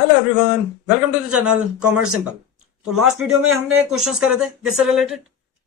Hello everyone, welcome to the channel commerce simple. तो last video में हमने questions करे थे किससे related,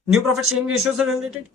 new profit sharing ratio से related.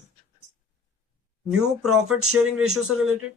New profit sharing ratio से रिलेटेड,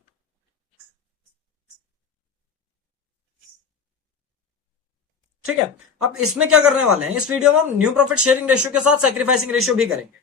ठीक है। अब इसमें क्या करने वाले हैं, इस वीडियो में हम न्यू प्रॉफिट शेयरिंग रेशियो के साथ सैक्रिफाइसिंग रेशियो भी करेंगे,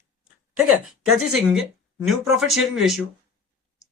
ठीक है। क्या चीज सीखेंगे? New profit sharing ratio,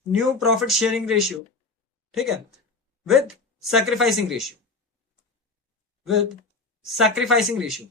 new profit sharing ratio, ठीक है, with sacrificing ratio, with sacrificing ratio,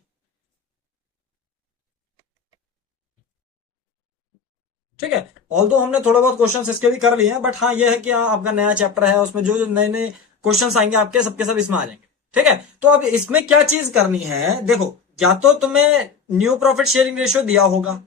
ठीक है। ऑल दो हमने थोड़ा बहुत क्वेश्चन इसके भी कर लिए हैं, बट हाँ ये है कि हाँ आपका नया चैप्टर है, उसमें जो जो नए नए क्वेश्चन आएंगे आपके सबके सब इसमें आ जाएंगे, ठीक है। तो अब इसमें क्या चीज करनी है, देखो, या तो तुम्हें न्यू प्रॉफिट शेयरिंग रेशियो दिया होगा,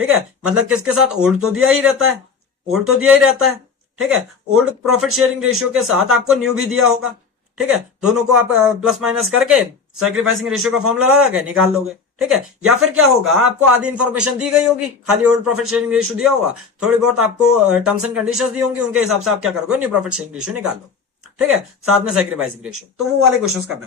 ठीक है, मतलब किसके साथ, ओल्ड तो दिया ही रहता है, ओल्ड तो दिया ही रहता है, ठीक है। ओल्ड प्रॉफिट शेयरिंग रेशियो के साथ आपको न्यू भी दिया होगा, ठीक है। दोनों को आप प्लस माइनस करके सैक्रिफाइसिंग रेशियो का फॉर्मूला लगा के निकाल लोगे, ठीक है। या फिर क्या होगा, आपको आधी इंफॉर्मेशन दी गई होगी, खाली ओल्ड प्रॉफिट शेयरिंग रेशियो दिया होगा, थोड़ी बहुत आपको टर्म्स एंड कंडीशंस दी होंगी, उनके हिसाब से आप क्या करोगे, न्यू प्रॉफिट शेयरिंग रेशियो निकाल लो, ठीक है, साथ में सैक्रिफाइसिंग रेशियो। तो वो वाले क्वेश्चंस करने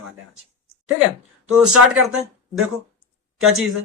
वाले हैं आज, ठीक है। तो स्टार्ट करते हैं। देखो क्या चीज है,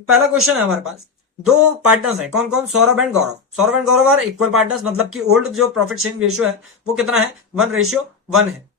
पहला क्वेश्चन है हमारे पास, दो पार्टनर्स हैं, कौन कौन, Saurabh and Gaurav. Saurabh and Gaurav are equal partners, मतलब कि ओल्ड जो प्रॉफिट शेयरिंग रेशियो है वो कितना है, 1:1 है,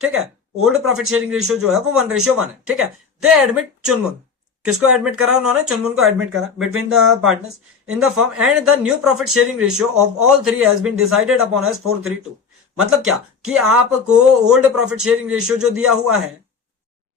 ठीक है। ओल्ड प्रॉफिट शेयरिंग रेशियो जो है वो 1:1 है, ठीक है। दे एडमिट चुनमुन, किसको एडमिट करा उन्होंने, चुनमुन को एडमिट करा, between the partners in the firm, and the new profit sharing ratio of all three has been decided upon as 4:3:2। मतलब क्या कि आपको ओल्ड प्रॉफिट शेयरिंग रेशियो जो दिया हुआ है,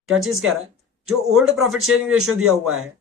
क्या चीज कह रहा है, जो ओल्ड प्रॉफिट शेयरिंग रेशियो दिया हुआ है,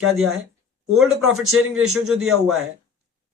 क्या दिया है, ओल्ड प्रॉफिट शेयरिंग रेशियो जो दिया हुआ है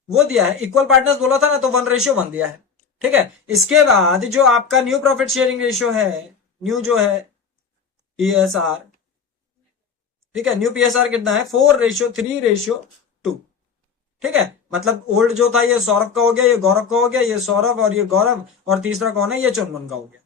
वो दिया है, इक्वल पार्टनर्स बोला था ना, तो 1:1 दिया है, ठीक है। इसके बाद जो आपका न्यू प्रॉफिट शेयरिंग रेशियो है, न्यू जो है पीएसआर, ठीक है, न्यू पीएसआर कितना है, 4:3:2, ठीक है। मतलब ओल्ड जो था ये सौरभ का हो गया, ये गौरव का हो गया, ये सौरभ और ये गौरव, और तीसरा कौन है, ये चुनमुन का हो गया,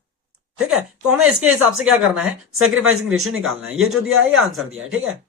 ठीक है। तो हमें इसके हिसाब से क्या करना है, सेक्रीफाइसिंग रेशियो निकालना है। ये जो दिया है ये आंसर दिया है, ठीक है।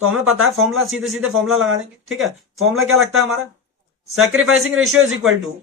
तो हमें पता है फॉर्मूला, सीधे सीधे फॉर्मूला लगा लेंगे, ठीक है। फॉर्मूला क्या लगता है हमारा, sacrificing ratio is equal to,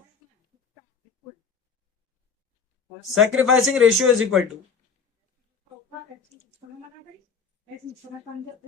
sacrificing ratio is equal to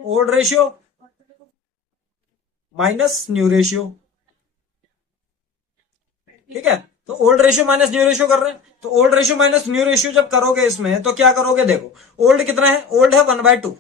old ratio minus new ratio, ठीक है। तो old ratio minus new ratio कर रहे हैं, तो old ratio minus new ratio जब करोगे इसमें तो क्या करोगे, देखो ओल्ड कितना है, ओल्ड है 1/2,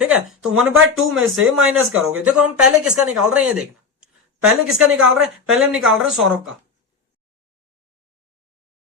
ठीक है। तो 1/2 में से माइनस करोगे, देखो हम पहले किसका निकाल रहे हैं, ये देखना, पहले किसका निकाल रहे हैं, पहले हम निकाल रहे हैं सौरभ का,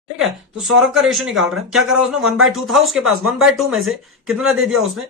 ठीक है। तो सौरभ का रेशियो निकाल रहे हैं, क्या करा उसने, 1/2 था उसके पास, 1/2 में से कितना दे दिया उसने,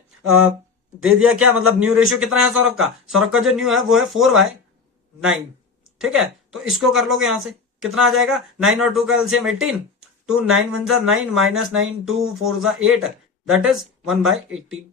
दे दिया क्या, मतलब न्यू रेशियो कितना है सौरभ का, सौरभ का जो न्यू है वो है 4/9, ठीक है। तो इसको कर लोगे यहां से, कितना आ जाएगा, 9 और 2 का एलसीएम 18, 2 9 1 9 माइनस 9 2 4 8, दैट इज 1/18,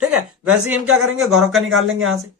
ठीक है। वैसे ही हम क्या करेंगे, गौरव का निकाल लेंगे यहां से,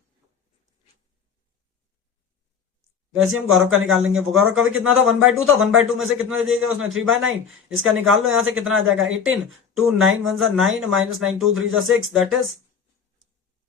वैसे हम गौरव का निकाल लेंगे, वो गौरव का भी कितना था, 1/2 था, 1/2 में से कितना दे दिया उसने, 3/9, इसका निकाल लो यहां से, कितना आ जाएगा 18, 2 9 1 9 माइनस 9 2 3 6, दैट इज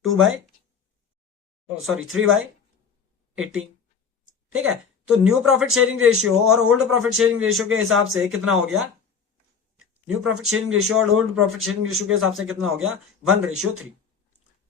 3/18, ठीक है। तो न्यू प्रॉफिट शेयरिंग रेशियो और ओल्ड प्रॉफिट शेयरिंग रेशियो के हिसाब से कितना हो गया, न्यू प्रॉफिट शेयरिंग रेशियो और ओल्ड प्रॉफिट शेयरिंग रेशियो के हिसाब से कितना हो गया, 1:3।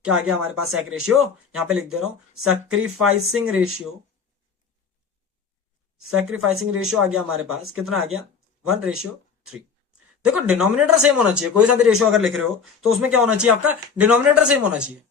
क्या आ गया हमारे पास, सैक रेशियो, यहां पे लिख दे रहा हूं, सैक्रिफाइसिंग रेशियो, सैक्रिफाइसिंग रेशियो आ गया हमारे पास, कितना आ गया, 1:3। देखो डिनोमिनेटर सेम होना चाहिए, कोई सा भी रेशियो अगर लिख रहे हो तो उसमें क्या होना चाहिए, आपका डिनोमिनेटर सेम होना चाहिए,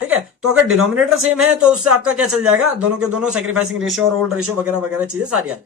ठीक है। तो अगर डिनोमिनेटर सेम है तो उससे आपका क्या चल जाएगा, दोनों के दोनों सैक्रिफाइसिंग रेशियो और ओल्ड रेशियो वगैरह वगैरह चीजें सारी आ जाएगी,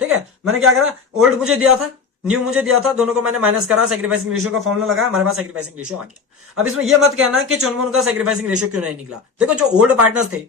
ठीक है। मैंने क्या करा, ओल्ड मुझे दिया था, न्यू मुझे दिया था, दोनों को मैंने माइनस करा, सैक्रिफाइसिंग रेशियो का फॉर्मूला लगाया, हमारे पास सैक्रिफाइसिंग रेशियो आ गया। अब इसमें यह मत कहना कि चुनमुन का सैक्रिफाइसिंग रेशियो क्यों नहीं निकला, देखो जो ओल्ड पार्टनर्स थे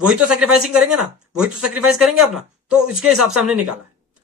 वही तो सैक्रिफाइसिंग करेंगे ना, वही तो सैक्रिफाइस करेंगे अपना, तो इसके हिसाब से हमने निकाला,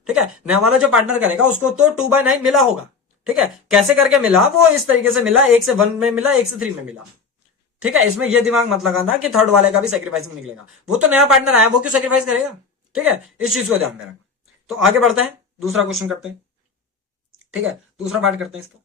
ठीक है। नया वाला जो पार्टनर करेगा उसको तो 2/9 मिला होगा, ठीक है। कैसे करके मिला, वो इस तरीके से मिला, 1 से 1 में मिला, 1 से 3 में मिला, ठीक है। इसमें यह दिमाग मत लगाना कि थर्ड वाले का भी सैक्रिफाइसिंग निकलेगा, वो तो नया पार्टनर आया, वो क्यों सैक्रिफाइस करेगा, ठीक है। इस चीज को ध्यान में रखना। तो आगे बढ़ते हैं, दूसरा क्वेश्चन करते हैं, ठीक है, दूसरा पार्ट करते हैं इसका।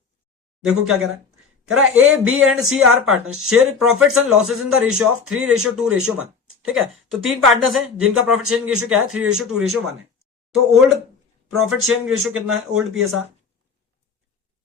देखो क्या कह रहा है, A B and C are partner share profits and losses in the ratio of 3:2:1, ठीक है। तो तीन पार्टनर्स हैं जिनका प्रॉफिट शेयरिंग रेशियो क्या है, 3:2:1 है। तो ओल्ड प्रॉफिट शेयरिंग रेशियो कितना है, ओल्ड पीएसआर,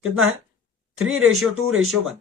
कितना है 3:2:1,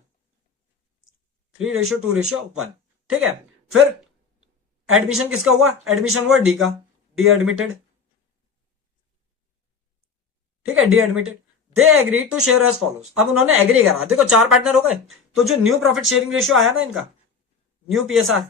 3:2:1। ठीक है, फिर एडमिशन किसका हुआ, एडमिशन हुआ डी का, डी एडमिटेड। ठीक है, D admitted. They agree to share as follows, अब उन्होंने एग्री करा, देखो 4 पार्टनर हो गए, तो जो न्यू प्रॉफिट शेयरिंग रेशियो आया ना इनका, न्यू पीएसआर,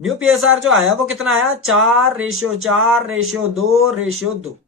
न्यू पीएसआर जो आया वो कितना आया, 4:4:2:2।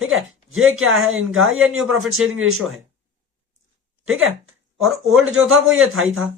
ठीक है, ये क्या है इनका, ये न्यू प्रॉफिट शेयरिंग रेशियो है। ठीक है, और ओल्ड जो था वो ये था ही था।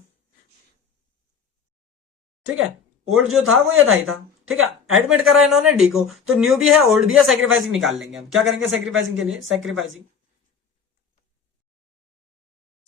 ठीक है, ओल्ड जो था वो ये था ही था। ठीक है, एडमिट करा इन्होंने डी को, तो न्यू भी है ओल्ड भी है, सेक्रीफाइसिंग निकाल लेंगे हम। क्या करेंगे सेक्रीफाइसिंग के लिए, सेक्रीफाइसिंग,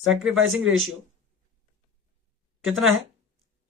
सेक्रीफाइसिंग रेशियो कितना है,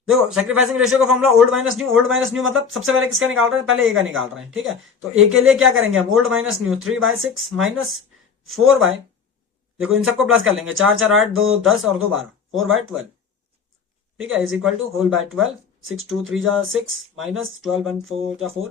देखो सेक्रीफाइसिंग रेशियो का formula old minus new, old minus new मतलब सबसे पहले किसका निकाल रहे हैं, पहले ए का निकाल रहे हैं। ठीक है, तो ए के लिए क्या करेंगे हम, ओल्ड माइनस न्यू, 3/6 माइनस 4 देखो इन सबको प्लस कर लेंगे, 4×4=8, 2×10 और 2×12, 4/12। ठीक है, is equal to whole by 12, 6 2 3 6 minus 12 1 4 4,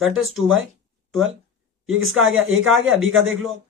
that is 2/12। ये किसका आ गया, ए का आ गया, बी का देख लो।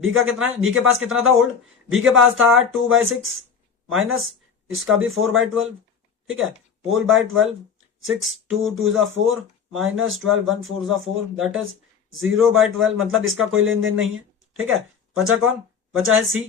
बी का कितना है, बी के पास कितना था ओल्ड, बी के पास था 2/6 माइनस इसका भी 4/12। ठीक है, whole by 12, 6 2 2 4 minus 12 1 4 4, that is 0/12, मतलब इसका कोई लेन देन नहीं है। ठीक है, बचा कौन, बचा है सी।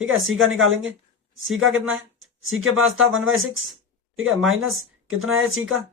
ठीक है, सी का निकालेंगे, सी का कितना है, सी के पास था 1/6। ठीक है, माइनस कितना है सी का,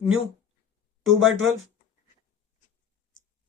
न्यू 2/12।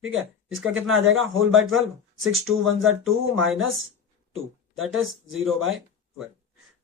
ठीक है, इसका कितना आ जाएगा, whole by 12, 6 2 1 2 minus 2, that is 0/12।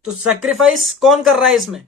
तो सेक्रीफाइस कौन कर रहा है इसमें,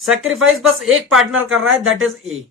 सेक्रीफाइस बस एक पार्टनर कर रहा है, दैट इज ए।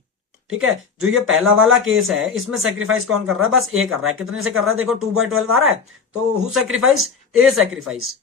ठीक है, जो ये पहला वाला केस है इसमें सेक्रीफाइस कौन कर रहा है, बस ए कर रहा है। कितने से कर रहा है, देखो 2/12 आ रहा है, तो who sacrifice, A sacrifice,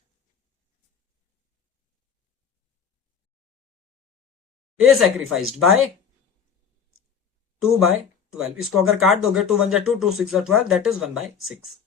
A sacrificed by 2/12। इसको अगर काट दोगे 2 1 2 2 6 12, दैट इज 1/6।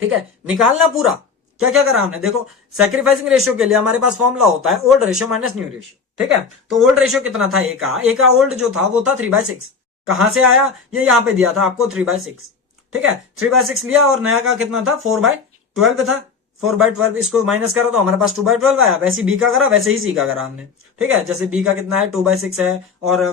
ठीक है, निकालना पूरा, क्या क्या करा हमने, देखो सेक्रीफाइसिंग रेशियो के लिए हमारे पास फॉर्मूला होता है old ratio minus new ratio. ठीक है, तो ओल्ड रेशियो कितना था, ए का ओल्ड जो था वो था 3/6। कहां से आया, ये यहां पे दिया था आपको 3/6। ठीक है, 3/6 लिया, और नया का कितना था, 4/12 था। 4/12 इसको माइनस करो तो हमारे पास 2/12 आया। वैसे बी का करा, वैसे ही सी का करा हमने। ठीक है, जैसे बी का कितना है 2/6 है और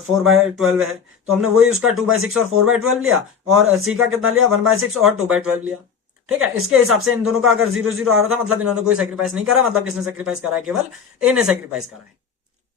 4/12 है, तो हमने वही उसका 2/6 और 4/12 लिया, और सी का कितना लिया 1/6 और 2/12 लिया। ठीक है, इसके हिसाब से इन दोनों का अगर 0 0 आ रहा था, मतलब इन्होंने कोई सेक्रीफाइस नहीं करा, मतलब किसने सेक्रीफाइस करा है, केवल ए ने सेक्रीफाइस करा है।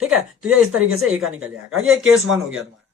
ठीक है, तो ये इस तरीके से ए का निकल जाएगा, ये केस 1 हो गया तुम्हारा।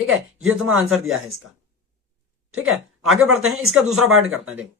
ठीक है, ये तुम्हें आंसर दिया है इसका। ठीक है, आगे बढ़ते हैं, इसका दूसरा पार्ट करते हैं। देखो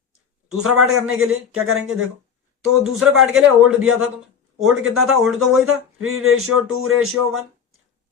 दूसरा पार्ट करने के लिए क्या करेंगे, देखो तो दूसरे पार्ट के लिए ओल्ड दिया था तुम्हें, ओल्ड कितना था, ओल्ड तो वही था 3:2:1।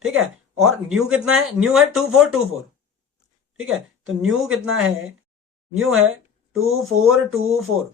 ठीक है, और न्यू कितना है, न्यू है 2:4:4। ठीक है, तो न्यू कितना है, न्यू है 2:4:4,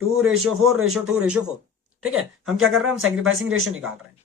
2:4:2:4। ठीक है, हम क्या कर रहे हैं, हम सेक्रीफाइसिंग रेशियो निकाल रहे हैं।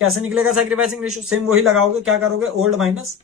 कैसे निकलेगा सेक्रीफाइसिंग रेशियो, सेम वही लगाओगे, क्या करोगे, ओल्ड माइनस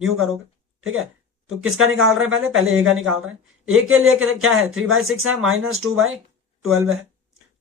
न्यू करोगे। ठीक है, तो किसका निकाल रहे हैं, पहले पहले ए का निकाल रहे हैं। ए के लिए क्या है, 3/6 है माइनस 2/12 है,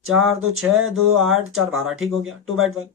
4 2 6 2 8 4 12, ठीक हो गया 2/12।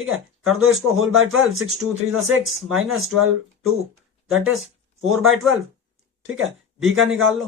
ठीक है, कर दो इसको whole by 12, 6 2 3 6 minus 12 2, that is 4/12। ठीक है, बी का निकाल लो,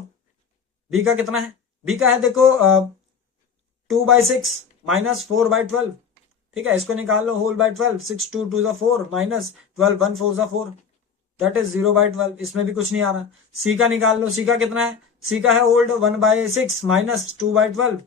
बी का कितना है, बी का है देखो 2/6 माइनस 4/12। ठीक है, इसको निकाल लो whole by 12, 6 2 2 4 minus 12 1 4 4, that is 0/12। इसमें भी कुछ नहीं आ रहा, सी का निकाल लो, सी का कितना है, सी का है ओल्ड 1/6 माइनस 2/12।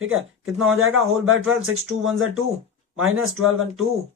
ठीक है, कितना हो जाएगा, whole by 12, 6 2 1 2 minus 12 1 2,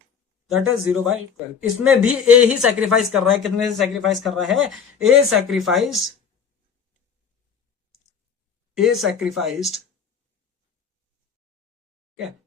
that is 0/12। इसमें भी ए ही सेक्रीफाइस कर रहा है, कितने से सेक्रीफाइस कर रहा है, ए सेक्रीफाइस्ड।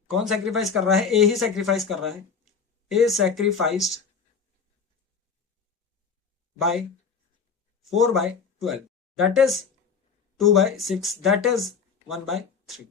कौन सेक्रीफाइस कर रहा है, ए ही सेक्रीफाइस कर रहा है, A sacrificed by 4/12, that is 2/6, that is 1/3।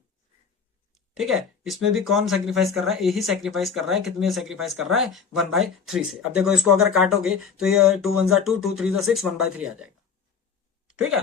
ठीक है, इसमें भी कौन सेक्रीफाइस कर रहा है, ए ही सेक्रीफाइस कर रहा है, कितने सेक्रीफाइस कर रहा है, 1/3 से। अब देखो इसको अगर काटोगे तो ये 2 1 2 2 3 6 1/3 आ जाएगा। ठीक है,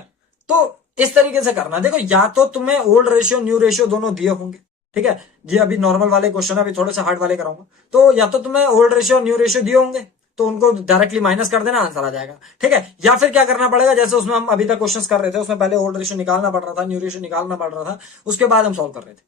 तो इस तरीके से करना, देखो या तो तुम्हें ओल्ड रेशियो न्यू रेशियो दोनों दिए होंगे, ठीक है, ये अभी नॉर्मल वाले क्वेश्चन है, अभी थोड़े से हार्ड वाले कराऊंगा। तो या तो तुम्हें ओल्ड रेशियो और न्यू रेशियो दिए होंगे, तो उनको डायरेक्टली माइनस कर देना, आंसर आ जाएगा। ठीक है, या फिर क्या करना पड़ेगा, जैसे उसमें हम अभी तक क्वेश्चंस कर रहे थे, उसमें पहले ओल्ड रेशियो निकालना पड़ रहा था, न्यू रेशियो निकालना पड़ रहा था, उसके बाद हम सॉल्व कर रहे थे,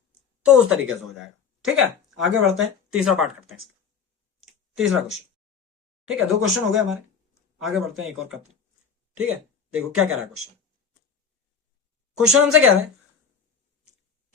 तो उस तरीके से हो जाएगा। ठीक है, आगे बढ़ते हैं, तीसरा पार्ट करते हैं इसका, तीसरा क्वेश्चन। ठीक है, 2 क्वेश्चन हो गए हमारे, आगे बढ़ते हैं, एक और करते हैं। ठीक है, देखो क्या कह रहा है क्वेश्चन। क्वेश्चन हमसे कह रहा है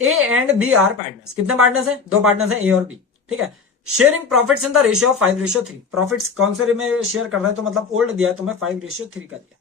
A and B are partners. कितने पार्टनर्स हैं? 2 पार्टनर्स हैं, ए और बी। ठीक है, sharing profits in the ratio of 5:3। Profits कौन से में शेयर कर रहे हैं, तो मतलब ओल्ड दिया है तुम्हें 5:3 का दिया।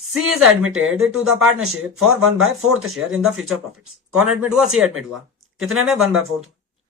C is admitted to the partnership for 1/4 share in the future profits. कौन एडमिट हुआ? सी एडमिट हुआ। कितने में? 1/4।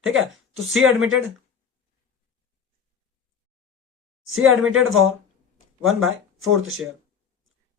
ठीक है, तो C admitted for 1/4 share.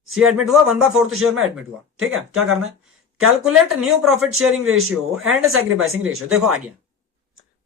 C admit हुआ, 1/4 शेयर में एडमिट हुआ। ठीक है, क्या करना है? Calculate new profit sharing ratio and sacrificing ratio. देखो आ गया,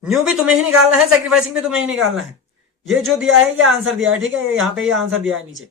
न्यू भी तुम्हें ही निकालना है, सैक्रिफाइसिंग भी तुम्हें ही निकालना है। ये जो दिया है ये आंसर दिया है। ठीक है, यहाँ पे ये आंसर दिया है नीचे,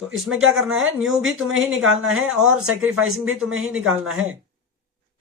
तो इसमें क्या करना है? न्यू भी तुम्हें ही निकालना है और सैक्रिफाइसिंग भी तुम्हें ही निकालना है।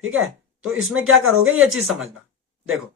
ठीक है, तो इसमें क्या करोगे ये चीज समझना। देखो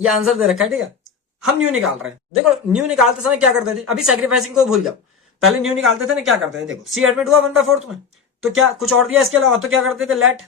ये आंसर दे रखा है, ठीक है, हम न्यू निकाल रहे हैं। देखो न्यू निकालते समय क्या करते थे, अभी सैक्रिफाइसिंग को भूल जाओ, पहले न्यू निकालते थे ना, क्या करते थे? देखो सी एडमिट हुआ 1/4 में, तो क्या कुछ और दिया इसके अलावा, तो क्या करते थे? Let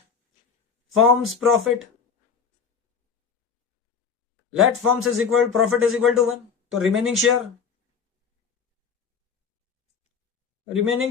forms is equal profit is equal to 1। तो remaining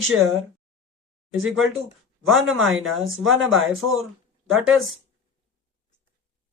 share is equal to 1 minus 1/4, that is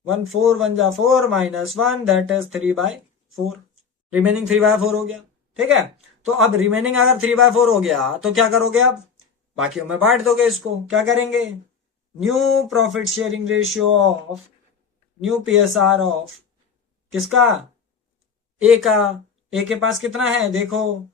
1 4 1 जा 4 माइनस 1, दैट इज 3/4। रिमेनिंग 3/4 हो गया। ठीक है, तो अब रिमेनिंग अगर 3/4 हो गया तो क्या करोगे? अब बाकियों में बांट दोगे इसको। क्या करेंगे? New profit sharing ratio of, new PSR of किसका? ए का। ए के पास कितना है? देखो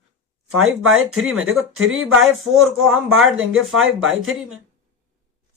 5/3 में। देखो 3/4 को हम बांट देंगे 5/3 में।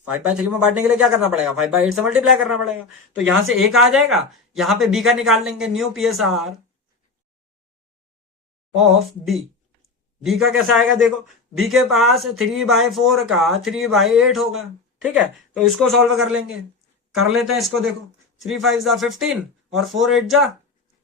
5/3 में बांटने के लिए क्या करना पड़ेगा? 5/8 से मल्टीप्लाई करना पड़ेगा। तो यहां से ए का आ जाएगा, यहां पे बी का निकाल लेंगे, new PSR of B. B का कैसा आएगा? देखो बी के पास 3/4 का 3/8 होगा। ठीक है, तो इसको सॉल्व कर लेंगे, कर लेते हैं इसको। देखो 3 5 जा 15 और 4 8 जा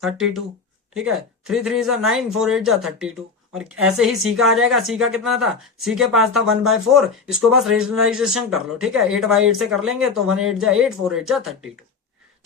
32। ठीक है, 3 3 जा 9, 4 8 जा 32। और ऐसे ही सी का आ जाएगा। सी का कितना था? सी के पास था 1/4, इसको बस रेशनलाइजेशन कर लो। ठीक है, 8/8 से कर लेंगे तो 1 8 जा 8, 4 8 जा 32।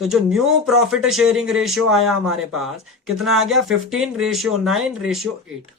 तो जो न्यू प्रॉफिट शेयरिंग रेशियो आया हमारे पास, कितना आ गया? 15:9:8।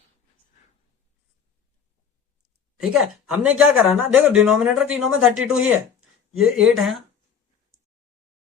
ठीक है, हमने क्या करा ना, देखो डिनोमिनेटर तीनों में 32 ही है, ये 8 है,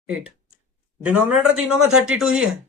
8। डिनोमिनेटर तीनों में 32 ही है,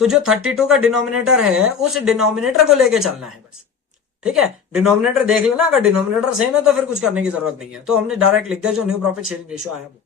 तो जो 32 का डिनोमिनेटर है उस डिनोमिनेटर को लेके चलना है बस। ठीक है, डिनोमिनेटर देख लेना, अगर डिनोमिनेटर सेम है तो फिर कुछ करने की जरूरत नहीं है, तो हमने डायरेक्ट लिख दिया जो न्यू प्रॉफिट शेयरिंग रेशियो आया वो।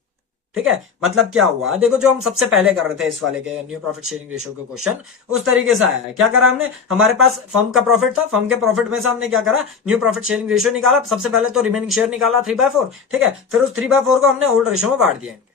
ठीक है, मतलब क्या हुआ? देखो जो हम सबसे पहले कर रहे थे इस वाले के न्यू प्रॉफिट शेयरिंग रेशियो के क्वेश्चन, उस तरीके से आया है। क्या करा हमने? हमारे पास फर्म का प्रॉफिट था, फर्म के प्रॉफिट में से हमने क्या करा? न्यू प्रॉफिट शेयरिंग रेशियो निकाला। सबसे पहले तो रिमेनिंग शेयर निकाला 3/4। ठीक है, फिर उस 3/4 को हमने ओल्ड रेशियो में बांट दिया इनके।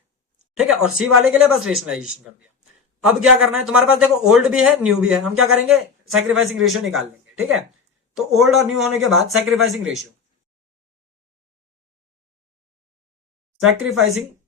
ठीक है, और सी वाले के लिए बस रेशनलाइजेशन कर दिया। अब क्या करना है तुम्हारे पास? देखो ओल्ड भी है न्यू भी है, हम क्या करेंगे? सैक्रिफाइसिंग रेशियो निकाल लेंगे। ठीक है, तो ओल्ड और न्यू होने के बाद सैक्रिफाइसिंग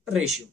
रेशियो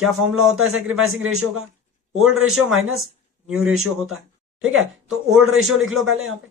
क्या फॉर्मूला होता है सैक्रिफाइसिंग रेशियो का? Old ratio minus new ratio होता है। ठीक है, तो ओल्ड रेशियो लिख लो पहले। यहां पे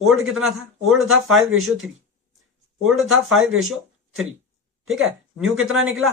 ओल्ड कितना था? ओल्ड था 5:3। ओल्ड था 5:3। ठीक है, न्यू कितना निकला?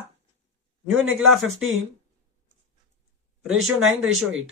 न्यू निकला 15:9:8।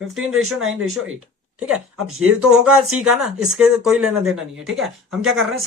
15:9:8। ठीक है, अब ये तो होगा सी का ना, इसके कोई लेना देना नहीं है। ठीक है, हम क्या कर रहे हैं?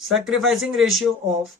सैक्रिफाइसिंग रेशियो ऑफ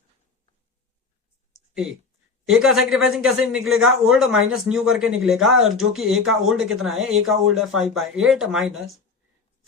ए का सैक्रिफाइसिंग कैसे निकलेगा? ओल्ड माइनस न्यू करके निकलेगा, और जो कि ए का ओल्ड कितना है? ए का ओल्ड है 5/8 माइनस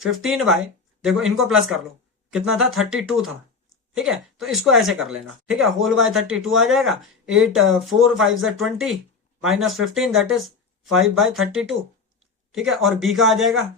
15 बाय, देखो इनको प्लस कर लो, कितना था? 32 था। ठीक है, तो इसको ऐसे कर लेना। ठीक है, होल बाय 32 आ जाएगा। 8 4 5 से 20 माइनस 15, दैट इज 5/32। ठीक है, और बी का आ जाएगा,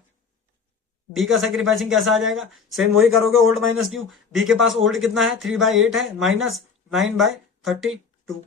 बी का सेक्रीफाइसिंग कैसा आ जाएगा? सेम वही करोगे, ओल्ड माइनस न्यू। बी के पास ओल्ड कितना है? 3/8 है माइनस 9/32।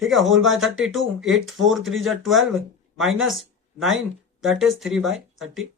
ठीक है, whole by 32, 8 4 3 12 minus 9, that is 3/30।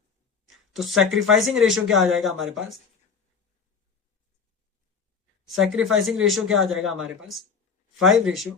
तो सेक्रीफाइसिंग रेशियो क्या आ जाएगा हमारे पास? सेक्रीफाइसिंग रेशियो क्या आ जाएगा हमारे पास? 5:3।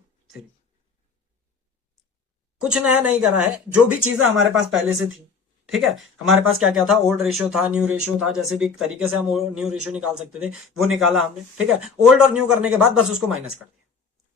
कुछ नया नहीं करा है, जो भी चीजें हमारे पास पहले से थी। ठीक है, हमारे पास क्या क्या था, ओल्ड रेशियो था, न्यू रेशियो था, जैसे भी तरीके से हम न्यू रेशियो निकाल सकते थे वो निकाला हमने। ठीक है, ओल्ड और न्यू करने के बाद बस उसको माइनस कर दिया।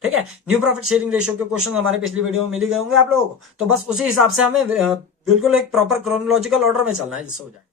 ठीक है, न्यू प्रॉफिट शेयरिंग रेशियो के क्वेश्चन हमारे पिछली वीडियो में मिल ही गए होंगे आप लोगों को, तो बस उसी हिसाब से हमें बिल्कुल एक प्रॉपर क्रोनोलॉजिकल ऑर्डर में चलना है, जिससे हो जाएगा।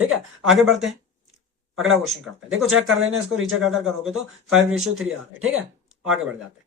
ठीक है, आगे बढ़ते हैं, अगला क्वेश्चन करते हैं। देखो चेक कर लेना इसको, रीचेक अगर करोगे तो 5:3 आ रहा है। ठीक है, आगे बढ़ जाते हैं,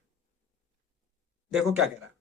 देखो क्या कह रहा है,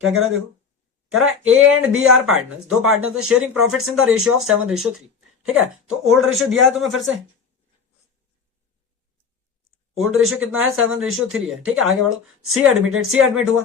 क्या कह रहा है, देखो कह रहा है A and B are partners, दो पार्टनर्स है, sharing profits in the ratio of 7:3। ठीक है, तो ओल्ड रेशियो दिया है तुम्हें, फिर से ओल्ड रेशियो कितना है, 7:3 है। ठीक है, आगे बढ़ो, सी एडमिटेड, सी एडमिट हुआ।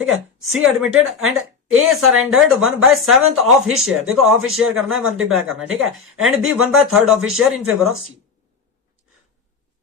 ठीक है, C admitted and A surrendered 1/7 of his share, देखो ऑफ हिज शेयर करना है, मल्टीप्लाई करना है। ठीक है, and B 1/3 of his share in favour of C.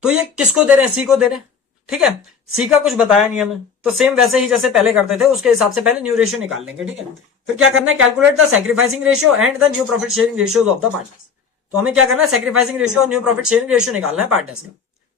तो ये किसको दे रहे हैं, सी को दे रहे हैं। ठीक है, सी का कुछ बताया नहीं हमें, तो सेम वैसे ही जैसे पहले करते थे उसके हिसाब से पहले न्यू रेशियो निकाल लेंगे। ठीक है, फिर क्या करना है, calculate the sacrificing ratio and the new profit sharing ratios of the partners. तो हमें क्या करना है, सैक्रिफाइसिंग रेशियो और न्यू प्रॉफिट शेयरिंग रेशियो निकालना है पार्टनर्स का।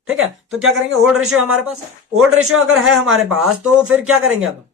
ठीक है, तो क्या करेंगे, ओल्ड रेशियो हमारे पास, ओल्ड रेशियो अगर है हमारे पास तो फिर क्या करेंगे, अब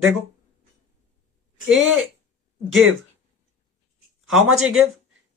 देखो A give, how much A give,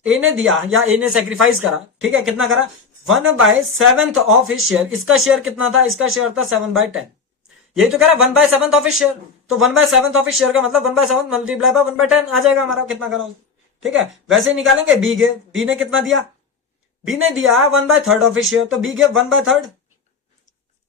A ने दिया या ए ने सेक्रीफाइस करा। ठीक है, कितना करा, 1/7 ऑफ हिज शेयर। इसका शेयर कितना था, इसका शेयर था 7/10। यही तो कह रहा है 1/7 ऑफ हिज शेयर, तो 1/7 ऑफ हिज शेयर का मतलब 1/7 मल्टीप्लाई बाय 1/10 आ जाएगा हमारा, कितना करा। ठीक है, वैसे निकालेंगे बी गिव, बी ने कितना दिया, बी ने दिया 1/3 ऑफ हिज शेयर, तो B give 1/3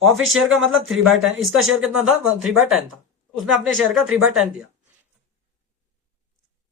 of his share का मतलब 3/10। इसका शेयर कितना था, 3/10 था, उसने अपने शेयर का 3/10 दिया।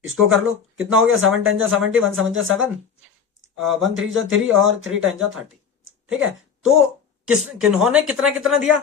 इसको कर लो, कितना हो गया, 7×10 = 70, 1×7 = 7, 1×3 = 3 और 3×10 = 30। ठीक है, तो किन्होंने कितना कितना दिया,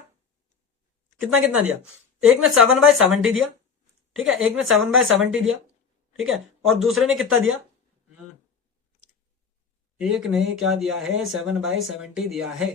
कितना कितना दिया, एक ने 7/70 दिया। ठीक है, एक ने 7/70 दिया। ठीक है, और दूसरे ने कितना दिया, एक ने क्या दिया है, 7/70 दिया है।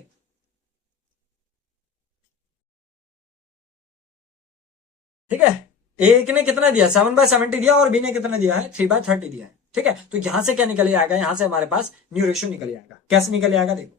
ठीक है, एक ने कितना दिया, 7/70 दिया, और बी ने कितना दिया है, 3/30 दिया है। ठीक है, तो यहां से क्या निकल आएगा, यहां से हमारे पास न्यू रेशियो निकल आएगा। कैसे निकल आएगा, देखो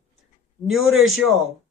new ratio,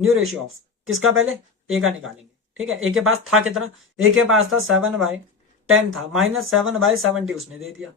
new ratio of किसका, पहले ए का निकालेंगे। ठीक है, ए के पास था कितना, ए के पास था 7/10 था, -7/70 उसने दे दिया,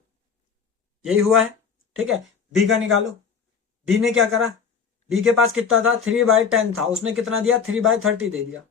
यही हुआ है। ठीक है, बी का निकालो, बी ने क्या करा, बी के पास कितना था, 3/10 था, उसने कितना दिया, 3/30 दे दिया।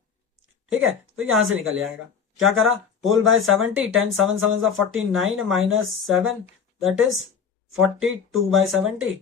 ठीक है, तो यहां से निकल आएगा, क्या करा, होल बाय 70, 10 7 7 49 -7 दैट इज 42/70,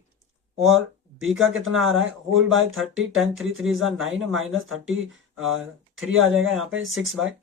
और बी का कितना आ रहा है, होल बाय 30, 10 3 3 9 -33 आ जाएगा यहाँ पे 6/30।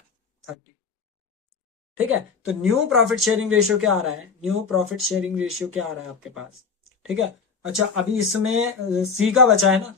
ठीक है, तो न्यू प्रॉफिट शेयरिंग रेशियो क्या आ रहा है, न्यू प्रॉफिट शेयरिंग रेशियो क्या आ रहा है आपके पास। ठीक है, अच्छा अभी इसमें सी का बचा है ना,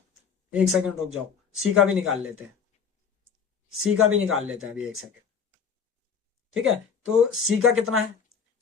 एक सेकंड रुक जाओ, सी का भी निकाल लेते हैं, सी का भी निकाल लेते हैं अभी, एक सेकंड। ठीक है, तो सी का कितना है,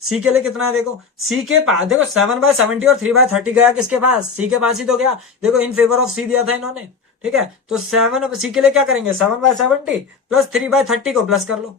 सी के लिए कितना है, देखो सी के पास, देखो 7/70 और 3/30 गया किसके पास, सी के पास ही तो गया, देखो इन फेवर ऑफ सी दिया था इन्होंने। ठीक है, तो 7 सी के लिए क्या करेंगे, 7/70 प्लस 3/30 को प्लस कर लो।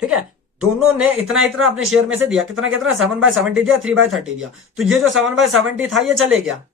ठीक है, दोनों ने इतना इतना अपने शेयर में से दिया, कितना कितना, 7/70 दिया, 3/30 दिया, तो ये जो 7/70 था ये चले गया,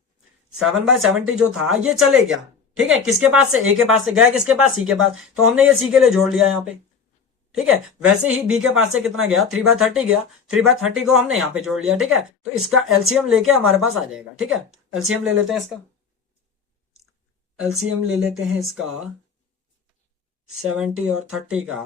7/70 जो था ये चले गया। ठीक है, किसके पास से, ए के पास से गया, किसके पास, सी के पास, तो हमने ये सी के लिए जोड़ लिया यहाँ पे। ठीक है, वैसे ही बी के पास से कितना गया, 3/30 गया, 3/30 को हमने यहाँ पे जोड़ लिया। ठीक है, तो इसका एलसीएम लेके हमारे पास आ जाएगा। ठीक है, एलसीएम ले लेते हैं इसका, एलसीएम ले लेते हैं इसका 70 और 30 का,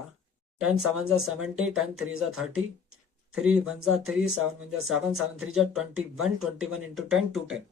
10 7 70, 10 3 30, 3 1 3, 7 1 7, 7 3 21, 21 into 10 210।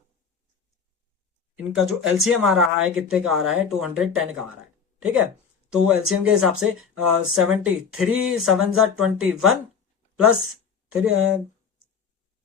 इनका जो एलसीएम आ रहा है कितने का आ रहा है, 210 का आ रहा है। ठीक है, तो वो एलसीएम के हिसाब से 73 7 21 प्लस 3,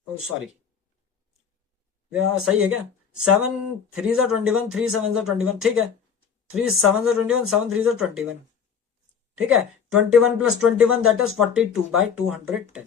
सॉरी सही है क्या, 7 3 21, 3 7 21, ठीक है, 3 7 21, 7 3 21। ठीक है, 21 + 21 दैट इज 42/210।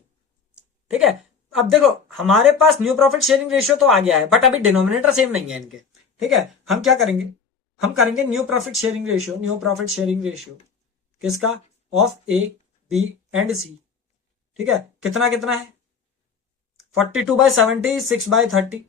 ठीक है, अब देखो हमारे पास न्यू प्रॉफिट शेयरिंग रेशियो तो आ गया है, बट अभी डिनोमिनेटर सेम नहीं है इनके। ठीक है, हम क्या करेंगे, हम करेंगे new profit sharing ratio, new profit sharing ratio किसका, ऑफ ए बी एंड सी। ठीक है, कितना कितना है, 42/70, 6/30।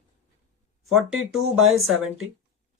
42/70,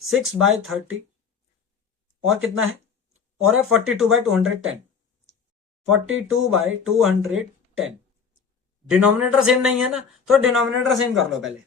6/30 और कितना है, और है 42/210, 42/210। डिनोमिनेटर सेम नहीं है ना, तो डिनोमिनेटर सेम कर लो पहले,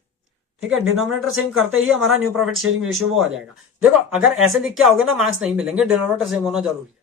ठीक है। डिनोमिनेटर सेम करते ही हमारा न्यू प्रॉफिट शेयरिंग रेशियो वो आ जाएगा। देखो अगर ऐसे लिख के आओगे ना मार्क्स नहीं मिलेंगे, डिनोमिनेटर सेम होना जरूरी है,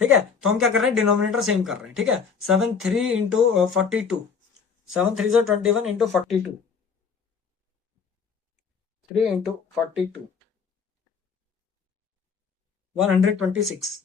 ठीक है। तो हम क्या कर रहे हैं, डिनोमिनेटर सेम कर रहे हैं, ठीक है। 7 3 इंटू 42, 7 3 21 इंटू 42, 3 इंटू 42, 126,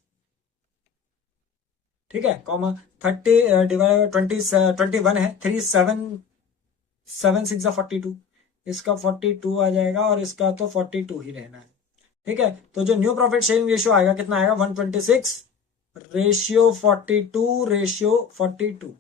ठीक है, कॉमा 30 डिवाइड 21 है, 3 7 7 6 42, इसका 42 आ जाएगा और इसका तो 42 ही रहना है, ठीक है। तो जो न्यू प्रॉफिट शेयरिंग रेशियो आएगा कितना आएगा, 126/42/42।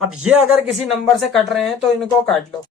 अब ये अगर किसी नंबर से कट रहे हैं तो इनको काट लो,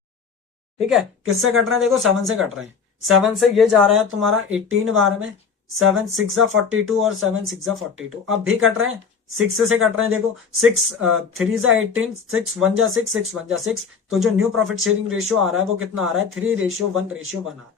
ठीक है। किससे कट रहे हैं, देखो 7 से कट रहे हैं, 7 से ये जा रहा है तुम्हारा 18 बार में, 7 6 42 और 7 6 42। अब भी कट रहे हैं, 6 से कट रहे हैं, देखो 6 3 18, 6 1 6, 6 1 6। तो जो न्यू प्रॉफिट शेयरिंग रेशियो आ रहा है वो कितना आ रहा है, 3:1:1 आ रहा है,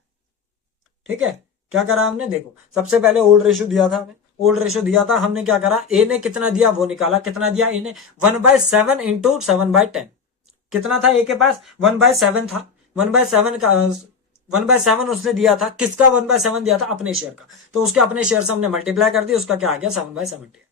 ठीक है। क्या करा हमने, देखो सबसे पहले ओल्ड रेशियो दिया था हमें, ओल्ड रेशियो दिया था, हमने क्या करा, ए ने कितना दिया वो निकाला, कितना दिया ए ने, 1/7 इंटू 7/10। कितना था ए के पास, 1/7 था, 1/7 का 1/7 उसने दिया था, किसका 1/7 दिया था, अपने शेयर का। तो उसके अपने शेयर से हमने मल्टीप्लाई कर दिया, उसका क्या आ गया, 7/70,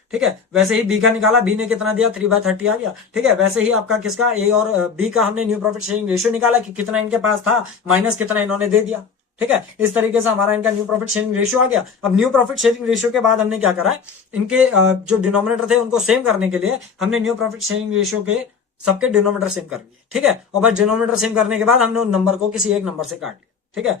ठीक है। वैसे ही बी का निकाला, बी ने कितना दिया, 3/30 आ गया, ठीक है। वैसे ही आपका किसका, ए और बी का हमने न्यू प्रॉफिट शेयरिंग रेशियो निकाला कि कितना इनके पास था माइनस कितना इन्होंने दे दिया, ठीक है। इस तरीके से हमारा इनका न्यू प्रॉफिट शेयरिंग रेशियो आ गया। अब न्यू प्रॉफिट शेयरिंग रेशियो के बाद हमने क्या करा है, इनके जो डिनोमिनेटर थे उनको सेम करने के लिए हमने न्यू प्रॉफिट शेयरिंग रेशियो के सबके डिनोमिनेटर सेम कर लिए, ठीक है। और बस डिनोमिनेटर सेम करने के बाद हमने उन नंबर को किसी एक नंबर से काट लिया, ठीक है।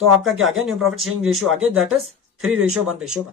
तो आपका क्या आ गया, न्यू प्रॉफिट शेयरिंग रेशियो आ गया, दैट इज 3:1:1,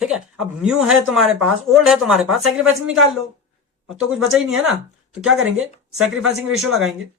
ठीक है। अब न्यू है तुम्हारे पास, ओल्ड है तुम्हारे पास, सैक्रिफाइसिंग निकाल लो, अब तो कुछ बचा ही नहीं है ना। तो क्या करेंगे, सैक्रिफाइसिंग रेशियो लगाएंगे,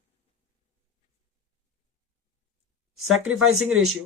सैक्रिफाइसिंग रेशियो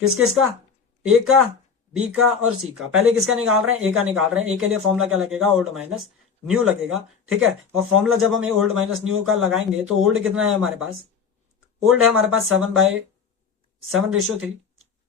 किस किस का, ए का, बी का और सी का। पहले किसका निकाल रहे हैं, ए का निकाल रहे हैं। ए के लिए फॉर्मूला क्या लगेगा, ओल्ड माइनस न्यू लगेगा, ठीक है। और फॉर्मूला जब हम ओल्ड माइनस न्यू का लगाएंगे तो ओल्ड कितना है हमारे पास, ओल्ड है हमारे पास 7/7:3,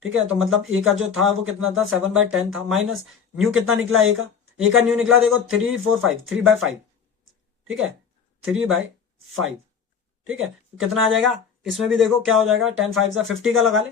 ठीक है। तो मतलब ए का जो था वो कितना था, 7/10 था, माइनस न्यू कितना निकला ए का, ए का न्यू निकला देखो 3/4/5, 3/5, ठीक है, 3/5, ठीक है। तो कितना आ जाएगा, इसमें भी देखो क्या हो जाएगा, 10 5 50 का लगा ले,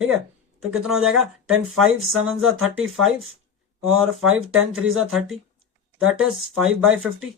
ठीक है। तो कितना हो जाएगा, 10 5 7 35 और 5 10 3 30, दैट इज 5/50,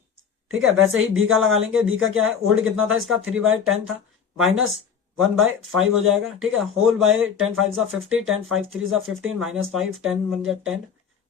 ठीक है। वैसे ही बी का लगा लेंगे, बी का क्या है, ओल्ड कितना था इसका, 3/10 था, माइनस 1/5 हो जाएगा, ठीक है। Whole by 10 5 50, 10 5 3 15, minus 5 10 1 10,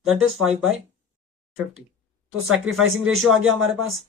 that is 5/50। तो सैक्रिफाइसिंग रेशियो आ गया हमारे पास,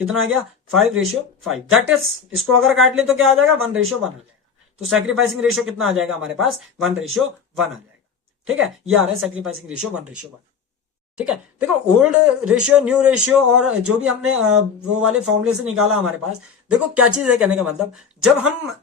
कितना आ गया, 5:5, दैट इज, इसको अगर काट ले तो क्या आ जाएगा, 1:1 आ जाएगा। तो सैक्रिफाइसिंग रेशियो कितना आ जाएगा हमारे पास, 1:1 आ जाएगा, ठीक है। ये आ रहा है सैक्रिफाइसिंग रेशियो 1:1, ठीक है। देखो ओल्ड रेशियो, न्यू रेशियो और जो भी हमने वो वाले फॉर्मूले से निकाला हमारे पास, देखो क्या चीज है कहने का मतलब, जब हम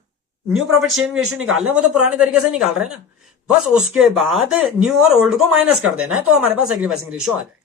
न्यू प्रॉफिट शेयरिंग रेशियो निकाल रहे हैं वो तो पुराने तरीके से निकाल रहे हैं ना, बस उसके बाद न्यू और ओल्ड को माइनस कर देना है तो हमारे पास सैक्रिफाइसिंग रेशियो आ जाएगा,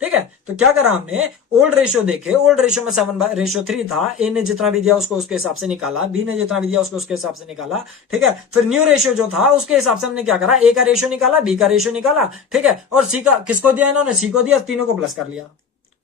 ठीक है। तो क्या करा हमने, ओल्ड रेशियो देखे, ओल्ड रेशियो में 7/3 था, ए ने जितना भी दिया उसको उसके हिसाब से निकाला, बी ने जितना भी दिया उसको उसके हिसाब से निकाला, ठीक है। फिर न्यू रेशियो जो था उसके हिसाब से हमने क्या करा, ए का रेशियो निकाला, बी का रेशियो निकाला, ठीक है। और सी का किसको दिया, इन्होंने सी को दिया, तीनों को प्लस कर लिया,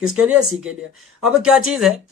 किसके लिए, सी के लिए। अब क्या चीज है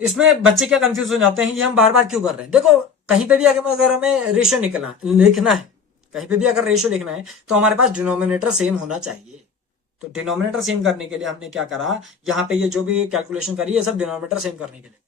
इसमें, बच्चे क्या कंफ्यूज हो जाते हैं, ये हम बार बार क्यों कर रहे हैं। देखो कहीं पे भी अगर हमें रेशियो लिखना है, कहीं पे भी अगर रेशियो लिखना है तो हमारे पास डिनोमिनेटर सेम होना चाहिए। तो डिनोमिनेटर सेम करने के लिए हमने क्या करा, यहाँ पे ये जो भी कैलकुलेशन करी है सब डिनोमिनेटर सेम करने के लिए,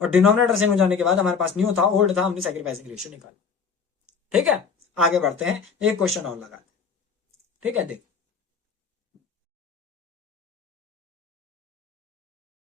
और डिनोमिनेटर सेम हो जाने के बाद हमारे पास न्यू था, ओल्ड था, हमने सैक्रिफाइसिंग रेशियो निकाला, ठीक है। आगे बढ़ते हैं, एक क्वेश्चन और लगा, ठीक है।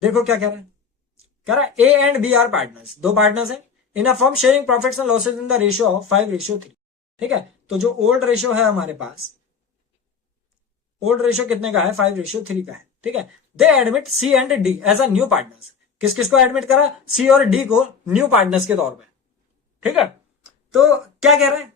देखो क्या कह रहा है, कह रहा है A and B are partners, दो पार्टनर्स हैं, in a firm sharing profits and losses in the ratio of 5:3, ठीक है। तो जो ओल्ड रेशियो है हमारे पास, ओल्ड रेशियो कितने का है, 5:3 का है, ठीक है। They admit C and D as a new partners, किस किस को एडमिट करा, सी और डी को न्यू पार्टनर्स के तौर पे, ठीक है। तो क्या कह रहे हैं,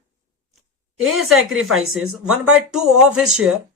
A sacrifices 1/2 of his share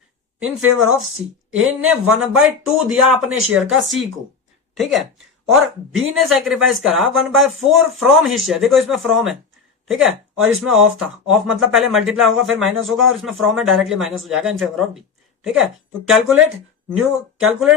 in favour of C, A ने 1/2 दिया अपने शेयर का सी को, ठीक है, और बी ने सेक्रीफाइस करा 1/4 फ्रॉम हिज शेयर, देखो इसमें फ्रॉम है, ठीक है, और इसमें ऑफ था, ऑफ मतलब पहले मल्टीप्लाई होगा फिर माइनस होगा, और इसमें फ्रॉम है डायरेक्टली माइनस हो जाएगा इन फेवर ऑफ डी, ठीक है। तो calculate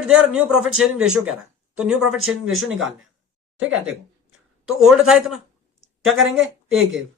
their new profit sharing ratio कह रहा है, तो न्यू प्रॉफिट शेयरिंग रेशियो निकालना है, ठीक है। देखो तो ओल्ड था इतना, क्या करेंगे, ए गिव,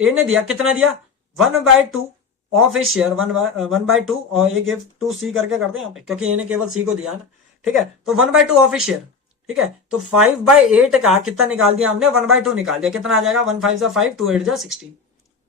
ए ने दिया कितना दिया 1/2 ऑफ ए शेयर, 1/2 और ए गिव 2c करके करते हैं यहाँ पे, क्योंकि ए ने केवल सी को दिया ना, ठीक है। तो 1/2 ऑफ ए शेयर, ठीक है, तो 5/8 का कितना निकाल दिया हमने, 1/2 निकाल दिया, कितना आ जाएगा 1 5 सा 5 2 8 जा 16,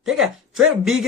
ठीक है। फिर B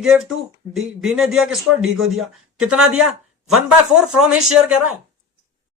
gave to D, B ने दिया किसको, डी को दिया, कितना दिया 1/4 फ्रॉम हिज शेयर कह रहा है,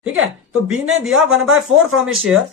ठीक है। तो बी ने दिया 1/4 फ्रॉम हिज शेयर,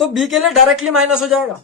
तो बी के लिए डायरेक्टली माइनस हो जाएगा,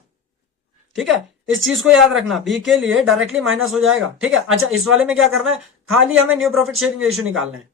ठीक है, इस चीज को याद रखना, बी के लिए डायरेक्टली माइनस हो जाएगा, ठीक है। अच्छा इस वाले में क्या करना है, खाली हमें न्यू प्रॉफिट शेयरिंग रेशियो निकालना है,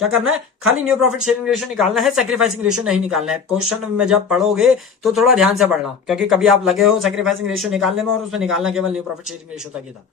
क्या करना है, खाली न्यू प्रॉफिट शेयरिंग रेशियो निकालना है, सेक्रीफाइसिंग रेशियो नहीं निकालना है। क्वेश्चन में जब पढ़ोगे तो थोड़ा ध्यान से पढ़ना, क्योंकि कभी आप लगे हो सेक्रीफाइसिंग रेशियो निकालने में और उसमें निकालना केवल न्यू प्रॉफिट शेयरिंग रेशियो तक ही था,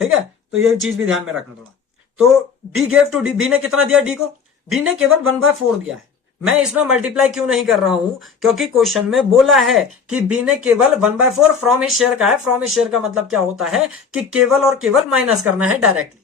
ठीक है। तो ये चीज भी ध्यान में रखना थोड़ा। तो B gave to D, B ने कितना दिया डी को, बी ने केवल 1/4 दिया है। मैं इसमें मल्टीप्लाई क्यों नहीं कर रहा हूं, क्योंकि क्वेश्चन में बोला है कि बी ने केवल 1/4 फ्रॉम हिज शेयर का है। फ्रॉम हिज शेयर का मतलब क्या होता है कि केवल और केवल माइनस करना है डायरेक्टली,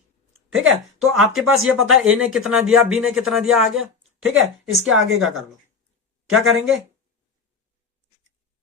ठीक है। तो आपके पास ये पता है ए ने कितना दिया, बी ने कितना दिया, आ गया, ठीक है। इसके आगे का कर लो, क्या करेंगे,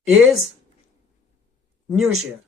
एज न्यू शेयर,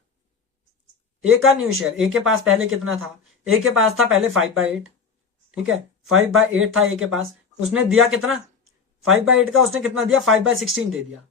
ए का न्यू शेयर, ए के पास पहले कितना था, ए के पास था पहले 5/8, ठीक है, 5/8 था ए के पास, उसने दिया कितना 5/8 का उसने कितना दिया 5/16 दे दिया,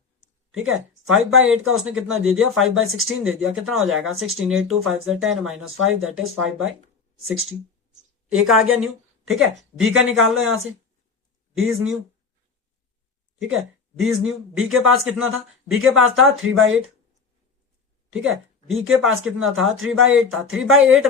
ठीक है। 5/8 का उसने कितना दे दिया 5/16 दे दिया, कितना हो जाएगा 16, 8 2 5 10 - 5 दैट इज 5/16, एक आ गया न्यू, ठीक है। बी का निकाल लो यहां से, बी इज न्यू, ठीक है, बी इज न्यू, बी के पास कितना था, बी के पास था 3/8, ठीक है, बी के पास कितना था 3/8 था, 3/8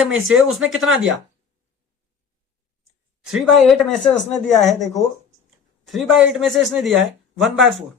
में से उसने कितना दिया, 3/8 में से उसने दिया है, देखो 3/8 में से इसने दिया है 1/4,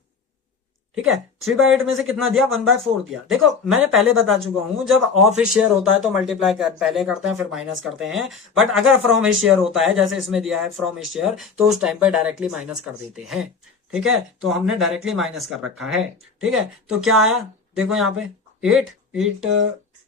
ठीक है, 3/8 में से कितना दिया 1/4 दिया। देखो मैंने पहले बता चुका हूं, जब ऑफ हिज शेयर होता है तो मल्टीप्लाई पहले करते हैं फिर माइनस करते हैं, बट अगर फ्रॉम हिज शेयर होता है जैसे इसमें दिया है फ्रॉम हिज शेयर, तो उस टाइम पर डायरेक्टली माइनस कर देते हैं, ठीक है। तो हमने डायरेक्टली माइनस कर रखा है, ठीक है। तो क्या आया देखो यहाँ पे 8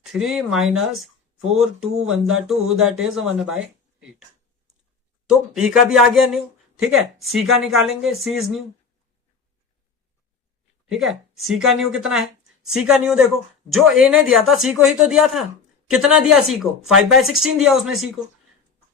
3 - 4 2 1 2 दैट इज 1/8, तो बी का भी आ गया न्यू, ठीक है। सी का निकालेंगे, सी इज न्यू, ठीक है। सी का न्यू कितना है, सी का न्यू देखो जो ए ने दिया था सी को ही तो दिया था, कितना दिया सी को 5/16 दिया उसने सी को।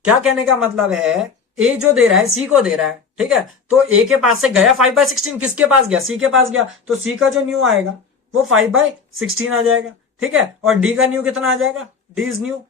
क्या कहने का मतलब है, ए जो दे रहा है सी को दे रहा है, ठीक है। तो ए के पास से गया 5/16, किसके पास गया सी के पास गया, तो सी का जो न्यू आएगा वो 5/16 आ जाएगा, ठीक है। और डी का न्यू कितना आ जाएगा, D is new,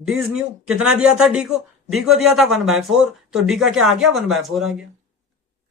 D is new कितना दिया था डी को दिया था 1/4, तो डी का क्या आ गया 1/4 आ गया,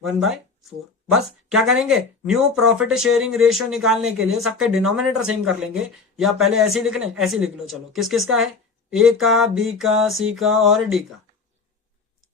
1/4। बस क्या करेंगे, न्यू प्रॉफिट शेयरिंग रेशियो निकालने के लिए सबके डिनोमिनेटर सेम कर लेंगे, या पहले ऐसे लिख लें, ऐसे लिख लो, चलो किस किस का है, ए का, बी का, सी का और डी का,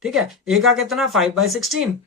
ठीक है। ए का कितना 5/16,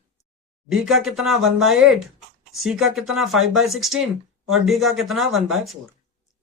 बी का कितना 1/8, सी का कितना 5/16 और डी का कितना 1/4,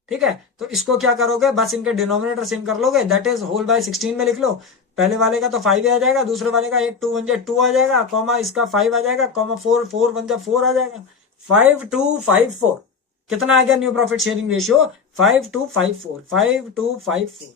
ठीक है। तो इसको क्या करोगे, बस इनके डिनोमिनेटर सेम कर लोगे, दैट इज होल बाय 16 में लिख लो। पहले वाले का तो 5 आ जाएगा, दूसरे वाले का 8 2 1 2 आ जाएगा, कॉमा इसका 5 आ जाएगा, कॉमा 4 4 1 4 आ जाएगा, 5 2 5 4, कितना आ गया न्यू प्रॉफिट शेयरिंग रेशियो 5 2 5 4, 5 2 5 4,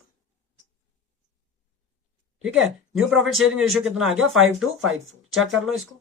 ठीक है। न्यू प्रॉफिट शेयरिंग रेशियो कितना आ गया 5 2 5 4, चेक कर लो इसको,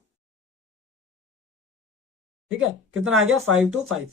ठीक है, कितना आ गया 5 2 5,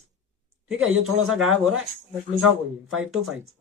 ठीक है। ये थोड़ा सा गायब हो रहा है बट लिखा वही है 5 2 5।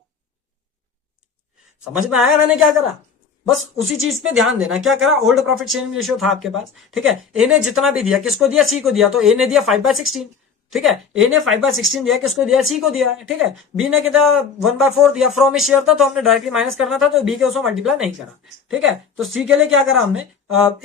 समझ में आया मैंने क्या करा, बस उसी चीज पे ध्यान देना, क्या करा, ओल्ड प्रॉफिट शेयरिंग रेशियो था आपके पास, ठीक है। ए ने जितना भी दिया किसको दिया, सी को दिया, तो ए ने दिया 5/16, ठीक है। ए ने 5/16 दिया, किसको दिया, सी को दिया, ठीक है। बी ने कितना 1/4 दिया, फ्रॉम हिज शेयर था तो हमने डायरेक्टली माइनस करना था, तो बी के उसमें मल्टीप्लाई नहीं करा, ठीक है। तो सी के लिए क्या करा हमने,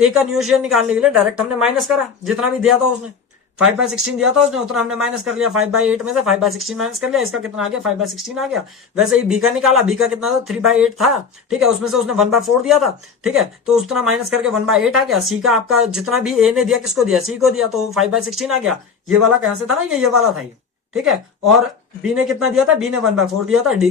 ए का न्यू शेयर निकालने के लिए डायरेक्ट हमने माइनस करा, जितना भी दिया था उसने 5/16 दिया था उसने, उतना हमने माइनस कर लिया, 5/8 में से 5/16 माइनस कर लिया, इसका कितना आ गया 5/16 आ गया। वैसे ही बी का निकाला, बी का कितना था 3/8 था, ठीक है, उसमें से उसने 1/4 दिया था, ठीक है, तो उतना माइनस करके 1/8 आ गया। सी का आपका जितना भी ए ने दिया किसको दिया, सी को दिया, तो 5/16 आ गया। ये वाला कहां से था ना, ये वाला था ये, ठीक है। और बी ने कितना दिया था, बी ने 1/4 दिया था, डी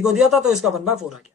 को दिया था, तो इसका 1/4 आ गया,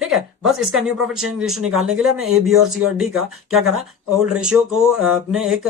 ठीक है, बस इसका न्यू प्रॉफिट शेयरिंग रेशियो निकालने के लिए हमने ए, बी और सी और डी का क्या करा, ओल्ड रेशियो को अपने एक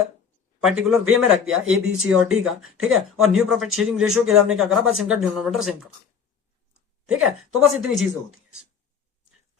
पर्टिकुलर वे में रख दिया, ए, बी, सी और डी का, ठीक है, और न्यू प्रॉफिट शेयरिंग रेशियो के लिए हमने क्या करा, बस इनका डिनोमिनेटर सेम करा। ठीक है, तो बस इतनी चीजें होती है।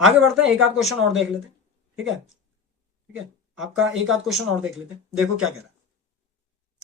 आगे बढ़ते हैं, एक आध क्वेश्चन और देख लेते हैं। ठीक है, ठीक है, आपका एक आध क्वेश्चन और देख लेते हैं। देखो क्या कह रहा है,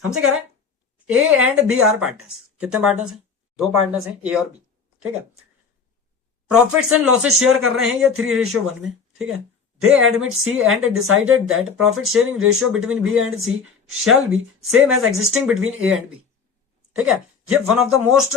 हमसे कह रहा है A and B are partners. कितने पार्टनर्स हैं? दो पार्टनर्स हैं, ए और बी। ठीक है, प्रॉफिट्स एंड लॉसेस शेयर कर रहे हैं ये 3:1 में। ठीक है, they admit C and decided that profit sharing ratio between B and C shall be same as existing between A and B. ठीक है, ये one of the most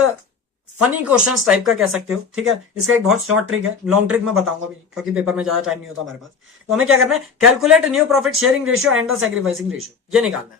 funny question type का कह सकते हो। ठीक है, इसका एक बहुत शॉर्ट ट्रिक है, लॉन्ग ट्रिक मैं बताऊंगा भी, क्योंकि पेपर में ज्यादा टाइम नहीं होता हमारे पास। तो हमें क्या करना है, calculate new profit sharing ratio and the sacrificing ratio, ये निकालना है।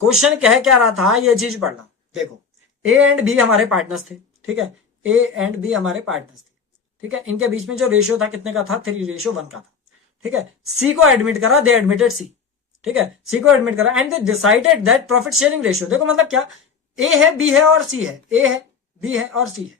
क्वेश्चन कह क्या रहा था, ये चीज पढ़ना। देखो, ए एंड बी हमारे पार्टनर्स थे। ठीक है, ए एंड बी हमारे पार्टनर्स थे। ठीक है, इनके बीच में जो रेशियो था कितने का था, 3:1 का था। ठीक है, सी को एडमिट करा, दे एडमिटेड सी। ठीक है, सी को एडमिट करा and they decided that profit sharing ratio, देखो मतलब क्या, ए है, बी है और सी है, ए है, बी है और सी है।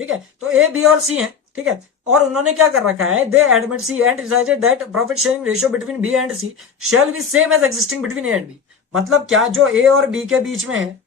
ठीक है, तो ए, बी और सी है। ठीक है, और उन्होंने क्या कर रखा है, they admit C and decided that profit sharing ratio between B and C shall be same as existing between A and B. मतलब क्या, जो ए और बी के बीच में है,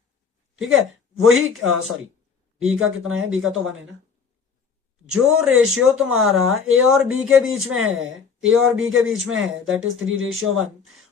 ठीक है, वही सॉरी, बी का कितना है, बी का तो 1 है ना, जो रेशियो तुम्हारा ए और बी के बीच में है, ए और बी के बीच में है, दैट इज 3:1,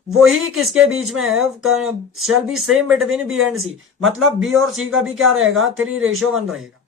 वही किसके बीच में है, shall be same between B and C. मतलब बी और सी का भी क्या रहेगा, 3:1 रहेगा।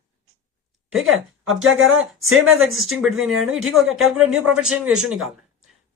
ठीक है, अब क्या कह रहा है, same as existing between A and B. ठीक हो गया, calculate new profit sharing ratio निकालना है।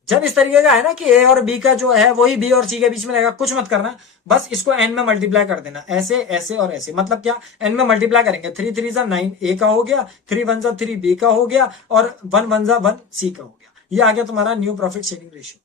जब इस तरीके का है ना कि ए और बी का जो है वही बी और सी के बीच में रहेगा, कुछ मत करना, बस इसको एन में मल्टीप्लाई कर देना, ऐसे ऐसे और ऐसे। मतलब क्या, एन में मल्टीप्लाई करेंगे, 3 3 9 ए का हो गया, 3 1 3 बी का हो गया, और 1 1 1 सी का हो गया। ये आ गया तुम्हारा new profit sharing ratio.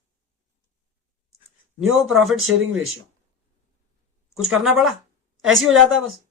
New profit sharing ratio कुछ करना पड़ा, ऐसे हो जाता है बस।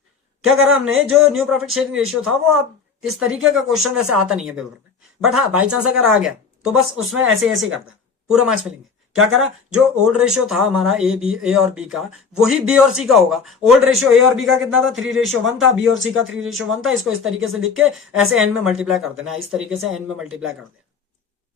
क्या करा हमने, जो न्यू प्रॉफिट शेयरिंग रेशियो था वो अब इस तरीके का क्वेश्चन वैसे आता नहीं है पेपर में, बट हाँ बाई चांस अगर आ गया तो बस उसमें ऐसे ऐसे करता है, पूरा मार्क्स मिलेंगे। क्या करा, जो ओल्ड रेशियो था हमारा ए और बी का, वही बी और सी का होगा। ओल्ड रेशियो ए और बी का कितना था, 3:1 था, बी और सी का 3:1 था। इसको इस तरीके से लिख के ऐसे एन में मल्टीप्लाई कर देना, इस तरीके से एन में मल्टीप्लाई कर देना।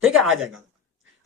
ठीक है, आ जाएगा।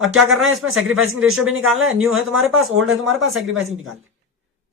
अब क्या करना है, इसमें सैक्रिफाइसिंग रेशियो भी निकालना है। न्यू है तुम्हारे पास, ओल्ड है तुम्हारे पास, सैक्रिफाइसिंग निकाल लेंगे।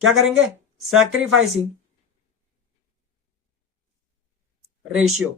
क्या करेंगे, सैक्रिफाइसिंग रेशियो।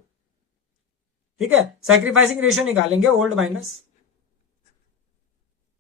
ठीक है, सैक्रिफाइसिंग रेशियो निकालेंगे, ओल्ड माइनस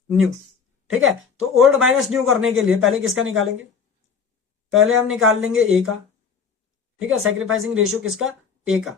न्यू। ठीक है, तो ओल्ड माइनस न्यू करने के लिए पहले किसका निकालेंगे, पहले हम निकाल लेंगे ए का। ठीक है, सैक्रिफाइसिंग रेशियो किसका, ए का।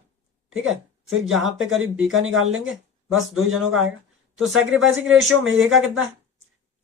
ठीक है, फिर यहां पे करीब बी का निकाल लेंगे, बस 2 ही जनों का आएगा। तो सैक्रिफाइसिंग रेशियो में ए का कितना है,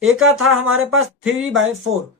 ए का था हमारे पास 3/4,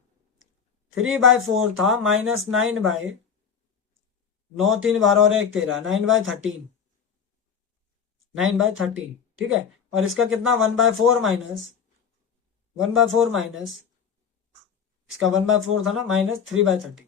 3/4 था, माइनस 9/9, 3 12 और 1 13, 9/13, 9/13। ठीक है, और इसका कितना 1/4 माइनस 1/4 माइनस इसका 1/4 था ना, माइनस 3/13।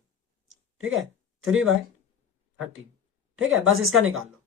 ठीक है, 3/13। ठीक है, बस इसका निकाल लो।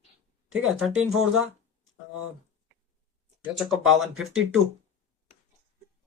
ठीक है, 13 4 था चक्कर 52, 52।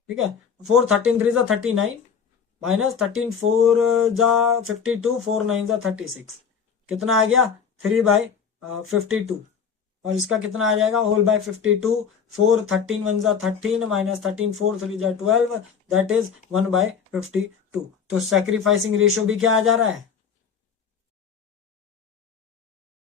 ठीक है, 4 13 3 39, माइनस 13 4 52, 4 9 36, कितना आ गया 3/52। और इसका कितना आ जाएगा, whole by 52, 4 13 1 13, minus 13 4 3 12, that is 1/52। तो सैक्रिफाइसिंग रेशियो भी क्या आ जा रहा है,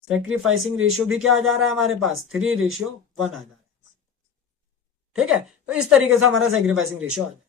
सैक्रिफाइसिंग रेशियो भी क्या आ जा रहा है हमारे पास, 3:1 आ जा रहा है। ठीक है, तो इस तरीके से हमारा सैक्रिफाइसिंग रेशियो आ जाए।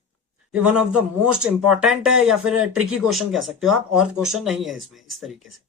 ये one of the most important है, या फिर ट्रिकी क्वेश्चन कह सकते हो आप, और क्वेश्चन नहीं है इसमें इस तरीके से।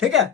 ठीक है,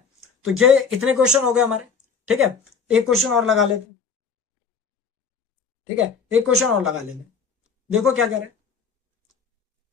तो ये इतने क्वेश्चन हो गए हमारे। ठीक है, एक क्वेश्चन और लगा लेते। ठीक है, एक क्वेश्चन और लगा लेते, देखो क्या कह रहे हैं।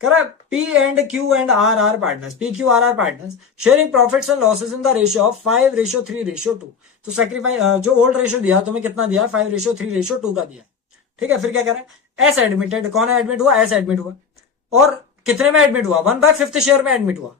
कह रहा है P and Q and R are partners, P Q R are partners sharing profits and losses in the ratio of 5:3:2। तो सैक्रिफाइस जो ओल्ड रेशियो दिया तुम्हें कितना दिया, 5:3:2 का दिया। ठीक है, फिर क्या कह रहा है, एस एडमिटेड, कौन एडमिट हुआ, एस एडमिट हुआ, और कितने में एडमिट हुआ, 1/5 शेयर में एडमिट हुआ।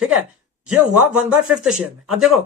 ठीक है, ये हुआ 1/5 शेयर में। अब देखो,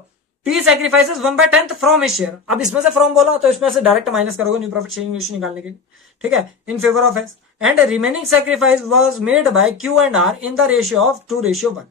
P sacrifices 1/10 from his share. अब इसमें से फ्रॉम बोला तो इसमें से डायरेक्ट माइनस करोगे न्यू प्रॉफिट शेयरिंग रेशियो निकालने के लिए। ठीक है, in favour of S, and remaining sacrifice was made by Q and R in the ratio of 2:1।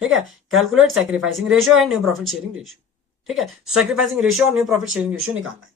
ठीक है, calculate sacrificing ratio and new profit sharing ratio. ठीक है, सैक्रिफाइसिंग रेशियो और न्यू प्रॉफिट शेयरिंग रेशियो निकालना है।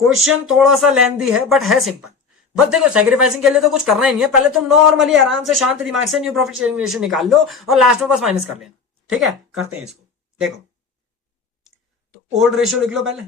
Question थोड़ा सा lengthy है बट है सिंपल। बस देखो सेक्रीफाइसिंग के लिए तो कुछ करना ही नहीं है, पहले तुम नॉर्मली आराम से शांत दिमाग से न्यू प्रॉफिट शेयरिंग रेशियो निकाल लो और लास्ट में बस माइनस कर लेना। ठीक है, करते हैं इसको। देखो तो ओल्ड रेशियो लिख लो पहले,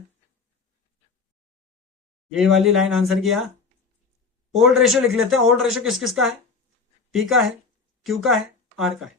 ये वाली लाइन आंसर किया। ओल्ड रेशियो लिख लेते हैं। ओल्ड रेशियो किस किस का है? पी का है, क्यू का है, आर का है।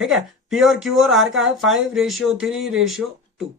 ठीक है, पी और क्यू और आर का है 5:3:2।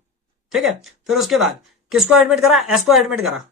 ठीक है, फिर उसके बाद किसको एडमिट करा? एस को एडमिट करा।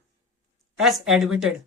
एस एडमिटेड,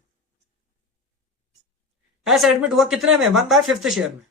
एस एडमिट हुआ कितने में? 1/5 शेयर में।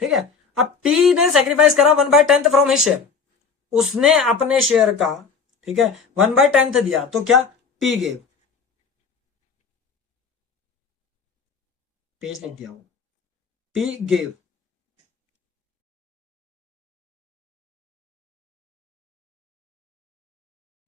ठीक है, अब पी ने सेक्रीफाइस करा 1/10 फ्रॉम हिज शेयर, उसने अपने शेयर का, ठीक है, 1/10 दिया, तो क्या? पी गेव, पेज लिख दिया, पी गेव।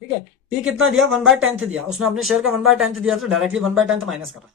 ठीक है, पी कितना दिया? 1/10 दिया, उसने अपने शेयर का 1/10 दिया, तो डायरेक्टली 1/10 माइनस कर रहा है।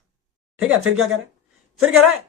ठीक है, फिर क्या कह रहा है? फिर कह रहा है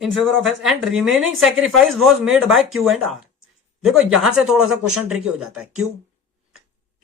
in favour of S and remaining sacrifice was made by Q and R. देखो यहां से थोड़ा सा क्वेश्चन ट्रिकी हो जाता है। क्यू,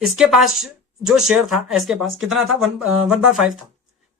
इसके पास जो शेयर था, एस के पास कितना था? 1/5 था,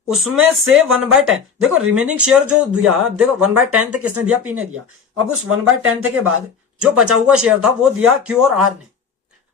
उसमें से 1/10। देखो रिमेनिंग शेयर जो दिया, देखो 1/10 किसने दिया? पी ने दिया। अब उस 1/10 के बाद जो बचा हुआ शेयर था वो दिया क्यू और आर ने।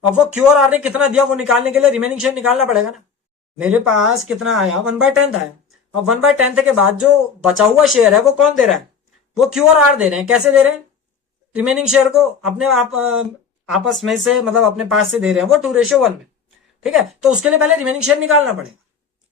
अब वो क्यू और आर ने कितना दिया वो निकालने के लिए रिमेनिंग शेयर निकालना पड़ेगा ना। मेरे पास कितना आया? 1/10 आया। अब 1/10 के बाद जो बचा हुआ शेयर है वो कौन दे रहा है? वो क्यू और आर दे रहे हैं। कैसे दे रहे हैं? रिमेनिंग शेयर को अपने आप आपस में से, मतलब अपने पास से दे रहे हैं वो 2:1 में। ठीक है, तो उसके लिए पहले रिमेनिंग शेयर निकालना पड़ेगा।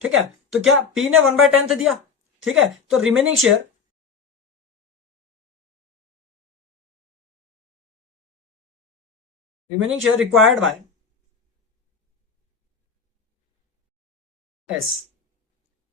ठीक है, तो क्या पी ने 1/10 दिया? ठीक है, तो remaining share required by S.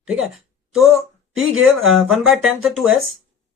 ठीक है, तो P gave 1/10 to S,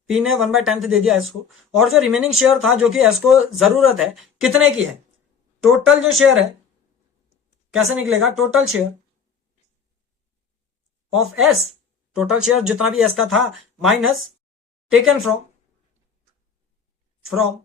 P ने 1/10 दे दिया एस को, और जो रिमेनिंग शेयर था जो कि एस को जरूरत है, कितने की है? टोटल जो शेयर है, कैसे निकलेगा? Total share of S, total share जितना भी एस का था, minus taken from from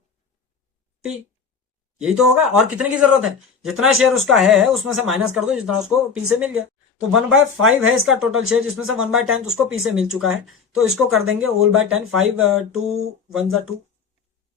P. यही तो होगा, और कितने की जरूरत है? जितना शेयर उसका है उसमें से माइनस कर दो जितना उसको पी से मिल गया। तो 1/5 है इसका टोटल शेयर, जिसमें से 1/10 उसको पी से मिल चुका है, तो इसको कर देंगे होल/10। 5 2 1 2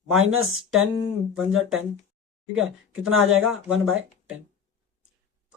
-10 1 10। ठीक है, कितना आ जाएगा? 1/10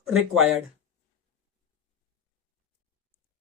रिक्वायर्ड।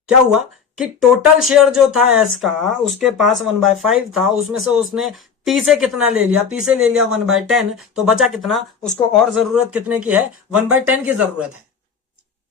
क्या हुआ कि टोटल शेयर जो था एस का, उसके पास 1/5 था, उसमें से उसने पी से कितना ले लिया? पी से ले लिया 1/10, तो बचा कितना? उसको और जरूरत कितने की है? 1/10 की जरूरत है।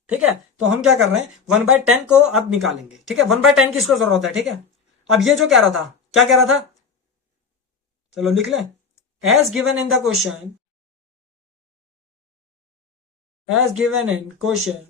ठीक है, तो हम क्या कर रहे हैं? 1/10 को अब निकालेंगे। ठीक है, 1/10 की इसको जरूरत है। ठीक है, अब ये जो कह रहा था, क्या कह रहा था? चलो लिख लें। As given in the question, as given in question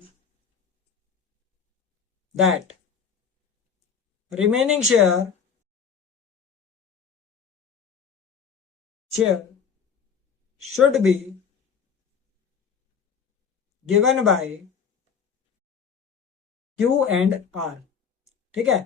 that remaining share should be given by Q and R। ठीक है,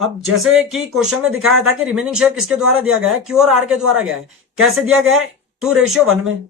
अब जैसे कि क्वेश्चन में दिखाया था कि रिमेनिंग शेयर किसके द्वारा दिया गया है? क्यू और आर के द्वारा गया है। कैसे दिया गया है? 2:1 में,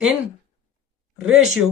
इन रेशियो,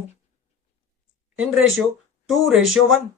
इन रेशियो 2:1।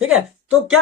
ठीक है, तो क्या,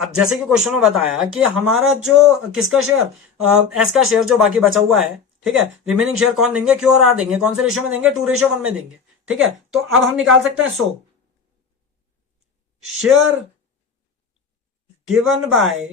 अब जैसे कि क्वेश्चन में बताया कि हमारा जो किसका शेयर, एस का शेयर जो बाकी बचा हुआ है, ठीक है, रिमेनिंग शेयर कौन देंगे? क्यू और आर देंगे। कौन से रेशियो में देंगे? 2:1 में देंगे। ठीक है, तो अब हम निकाल सकते हैं। सो शेयर गिवन बाय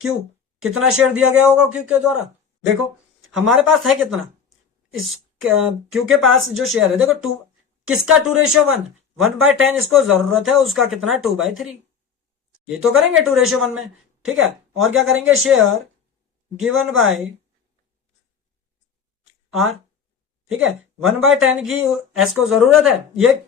क्यू, कितना शेयर दिया गया होगा क्यू के द्वारा? देखो हमारे पास है कितना? इस क्यू के पास जो शेयर है, देखो टू, किसका? 2:1, 1/10 इसको जरूरत है, उसका कितना? 2/3। ये तो करेंगे 2:1 में। ठीक है, और क्या करेंगे? Share given by R. ठीक है, 1/10 की एस को जरूरत है, ये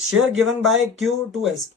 share given by Q to S,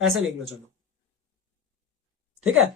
ऐसे लिख लो। चलो ठीक है,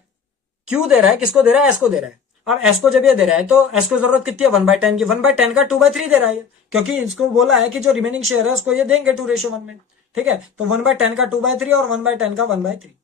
क्यू दे रहा है, किसको दे रहा है? एस को दे रहा है। अब एस को जब ये दे रहा है तो एस को जरूरत कितनी है? 1/10 की। 1/10 का 2/3 दे रहा है, क्योंकि इसको बोला है कि जो रिमेनिंग शेयर है उसको ये देंगे 2:1 में। ठीक है, तो 1/10 का 2/3 और 1/10 का 1/3,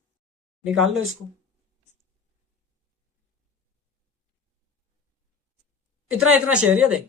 निकाल लो इसको। इतना इतना शेयर ये देंगे।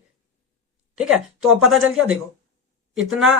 ठीक है, तो अब पता चल गया, देखो इतना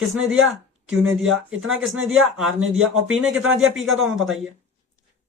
किसने दिया, क्यू ने दिया, इतना किसने दिया, आर ने दिया, और पी ने कितना दिया, पी का तो हमें पता ही है,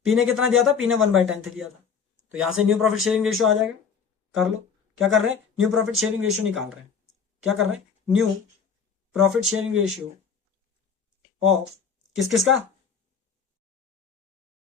पी ने कितना दिया था, पी ने 1/10 दिया था। तो यहां से न्यू प्रॉफिट शेयरिंग रेशियो आ जाएगा। कर लो, क्या कर रहे हैं, न्यू प्रॉफिट शेयरिंग रेशियो निकाल रहे हैं। क्या कर रहे हैं, new profit sharing ratio of किस किस का,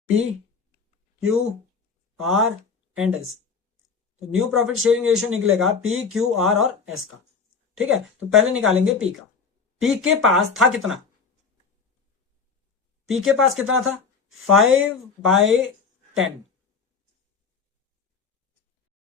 P Q are and S. तो न्यू प्रॉफिट शेयरिंग रेशियो निकलेगा पी क्यू आर और एस का। ठीक है, तो पहले निकालेंगे पी का। पी के पास था कितना, पी के पास कितना था, 5/10।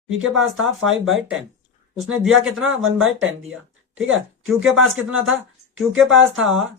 पी के पास था 5/10, उसने दिया कितना, 1/10 दिया। ठीक है, क्यू के पास कितना था, क्यू के पास था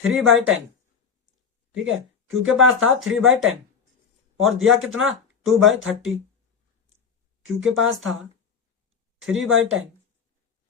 3/10। ठीक है, क्यू के पास था 3/10 और दिया कितना, 2/30। क्यू के पास था 3/10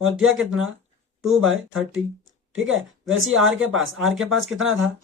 और दिया कितना, 2/30। ठीक है, वैसे ही आर के पास, आर के पास कितना था,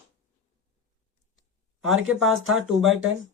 आर के पास था 2/10,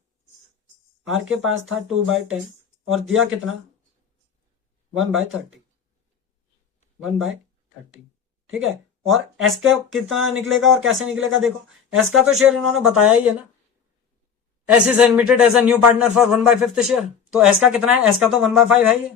आर के पास था 2/10 और दिया कितना, 1/30, 1/30। ठीक है, और एस का कितना निकलेगा और कैसे निकलेगा, देखो एस का तो शेयर इन्होंने बताया ही है ना, S is admitted as a new partner for 1/5 share. तो एस का कितना है, एस का तो 1/5 है ये।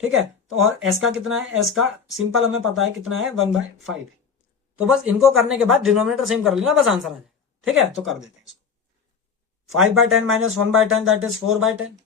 ठीक है, तो और एस का कितना है, एस का सिंपल हमें पता है कितना है, 1/5। तो बस इनको करने के बाद डिनोमिनेटर सेम कर लेना, बस आंसर आ जाएगा। ठीक है, तो कर देते हैं इसको, 5/10 - 1/10 दैट इज 4/10।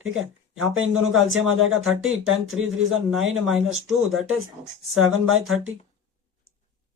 ठीक है, यहाँ पे इन दोनों का एलसीएम आ जाएगा 30, 10 3 3 9 - 2 दैट इज 7/30।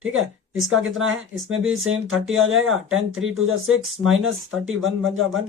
ठीक है, इसका कितना है, इसमें भी सेम 30 आ जाएगा, 10 3 2 6 -30 1 1 1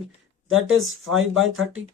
दैट इज 5/30।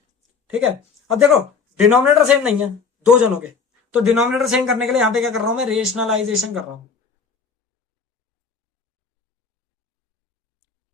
ठीक है, अब देखो डिनोमिनेटर सेम नहीं है दो जनों के, तो डिनोमिनेटर सेम करने के लिए यहाँ पे क्या कर रहा हूं मैं, रेशनलाइजेशन कर रहा हूं।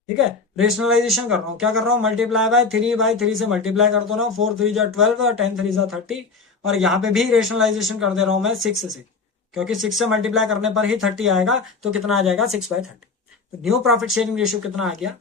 ठीक है, रेशनलाइजेशन कर रहा हूं, क्या कर रहा हूं, मल्टीप्लाई बाय 3/3 से मल्टीप्लाई कर दो ना, 4 3 जा 12 और 10 3 जा 30, और यहाँ पे भी रेशनलाइजेशन कर दे रहा हूं मैं 6 से, क्योंकि 6 से मल्टीप्लाई करने पर ही 30 आएगा, तो कितना आ जाएगा, 6/30। तो न्यू प्रॉफिट शेयरिंग रेशियो कितना आ गया,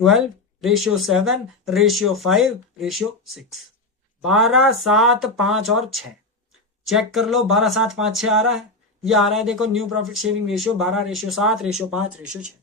12:7:5:6, 12 7 5 और 6। चेक कर लो, 12 7 5 6 आ रहा है, ये आ रहा है, देखो न्यू प्रॉफिट शेयरिंग रेशियो 12:7:5:6।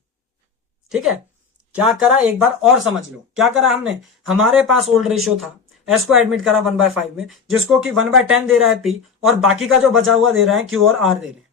ठीक है, क्या करा एक बार और समझ लो, क्या करा हमने, हमारे पास ओल्ड रेशियो था, एस को एडमिट करा 1/5 में, जिसको कि 1/10 दे रहा है पी, और बाकी का जो बचा हुआ दे रहा है क्यू और आर दे रहे हैं।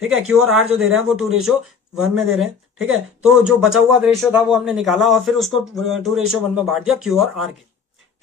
ठीक है, क्यू और आर जो दे रहे हैं वो 2:1 में दे रहे हैं। ठीक है, तो जो बचा हुआ रेशियो था वो हमने निकाला और फिर उसको 2:1 में बांट दिया क्यू और आर के।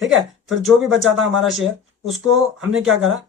ठीक है, फिर जो भी बचा था हमारा शेयर, उसको हमने क्या करा,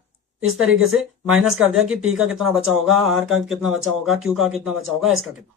इस तरीके से माइनस कर दिया कि पी का कितना बचा होगा, आर का कितना बचा होगा, क्यू का कितना बचा होगा, एस का कितना।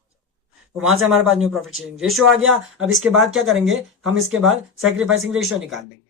तो वहां से हमारे पास न्यू प्रॉफिट शेयरिंग रेशियो आ गया। अब इसके बाद क्या करेंगे हम, इसके बाद सैक्रिफाइसिंग रेशियो निकाल देंगे।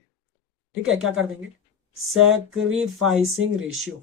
ठीक है, क्या कर देंगे, सैक्रिफाइसिंग रेशियो।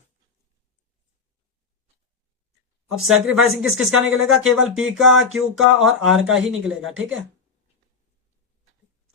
अब सैक्रिफाइसिंग किस किस का निकलेगा, केवल पी का, क्यू का और आर का ही निकलेगा। ठीक है,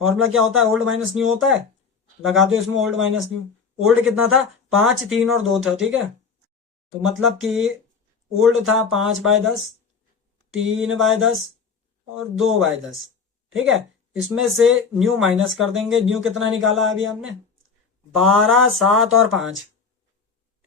फॉर्मूला क्या होता है, ओल्ड माइनस न्यू होता है, लगा दो इसमें ओल्ड माइनस न्यू। ओल्ड कितना था, 5 3 और 2 था। ठीक है, तो मतलब कि ओल्ड था 5/10, 3/10 और 2/10। ठीक है, इसमें से न्यू माइनस कर देंगे, न्यू कितना निकाला अभी हमने, 12 7 और 5।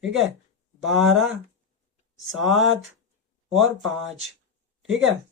ठीक है, 12 7 और 5। ठीक है,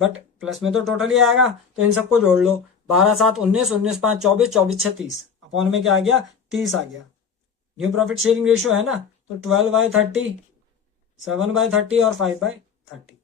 बट प्लस में तो टोटल ही आएगा, तो इन सबको जोड़ लो, 12 7 19, 19 5 24, 24 6 30, अपॉन में क्या आ गया, 30 आ गया। न्यू प्रॉफिट शेयरिंग रेशियो है ना, तो 12/30, 7/30 और 5/30।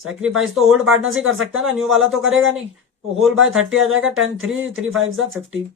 सैक्रिफाइस तो ओल्ड पार्टनर से कर सकता है ना, न्यू वाला तो करेगा नहीं, तो होल बाय 30 आ जाएगा, 10 3 3 5 50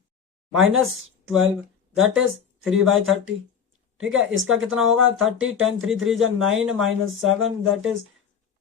-12 दैट इज 3/30। ठीक है, इसका कितना होगा, 30 10 3 3 9 -7 दैट इज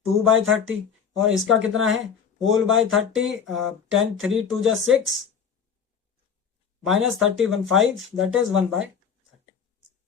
2/30, और इसका कितना है, होल बाय 30, 10 3 2 6 -30 5 दैट इज 1/30।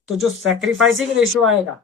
तो जो सैक्रिफाइसिंग रेशियो आएगा,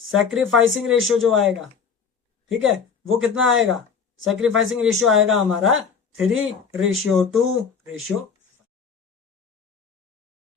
सैक्रिफाइसिंग रेशियो जो आएगा, ठीक है, वो कितना आएगा, सैक्रिफाइसिंग रेशियो आएगा हमारा 3:2:।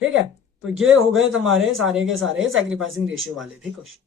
ठीक है, तो ये हो गए तुम्हारे सारे के सारे सैक्रिफाइसिंग रेशियो वाले भी क्वेश्चन।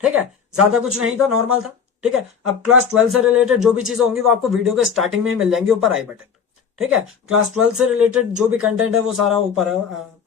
ठीक है, ज्यादा कुछ नहीं था, नॉर्मल था। ठीक है, अब क्लास 12 से रिलेटेड जो भी चीजें होंगी वो आपको वीडियो के स्टार्टिंग में ही मिल जाएंगी ऊपर आई बटन पे। ठीक है। क्लास 12 से रिलेटेड जो भी कंटेंट है वो सारा ऊपर है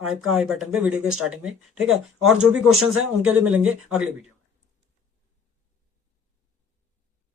आपका आई बटन पे वीडियो के स्टार्टिंग में, ठीक है। और जो भी क्वेश्चंस हैं उनके लिए मिलेंगे अगले वीडियो।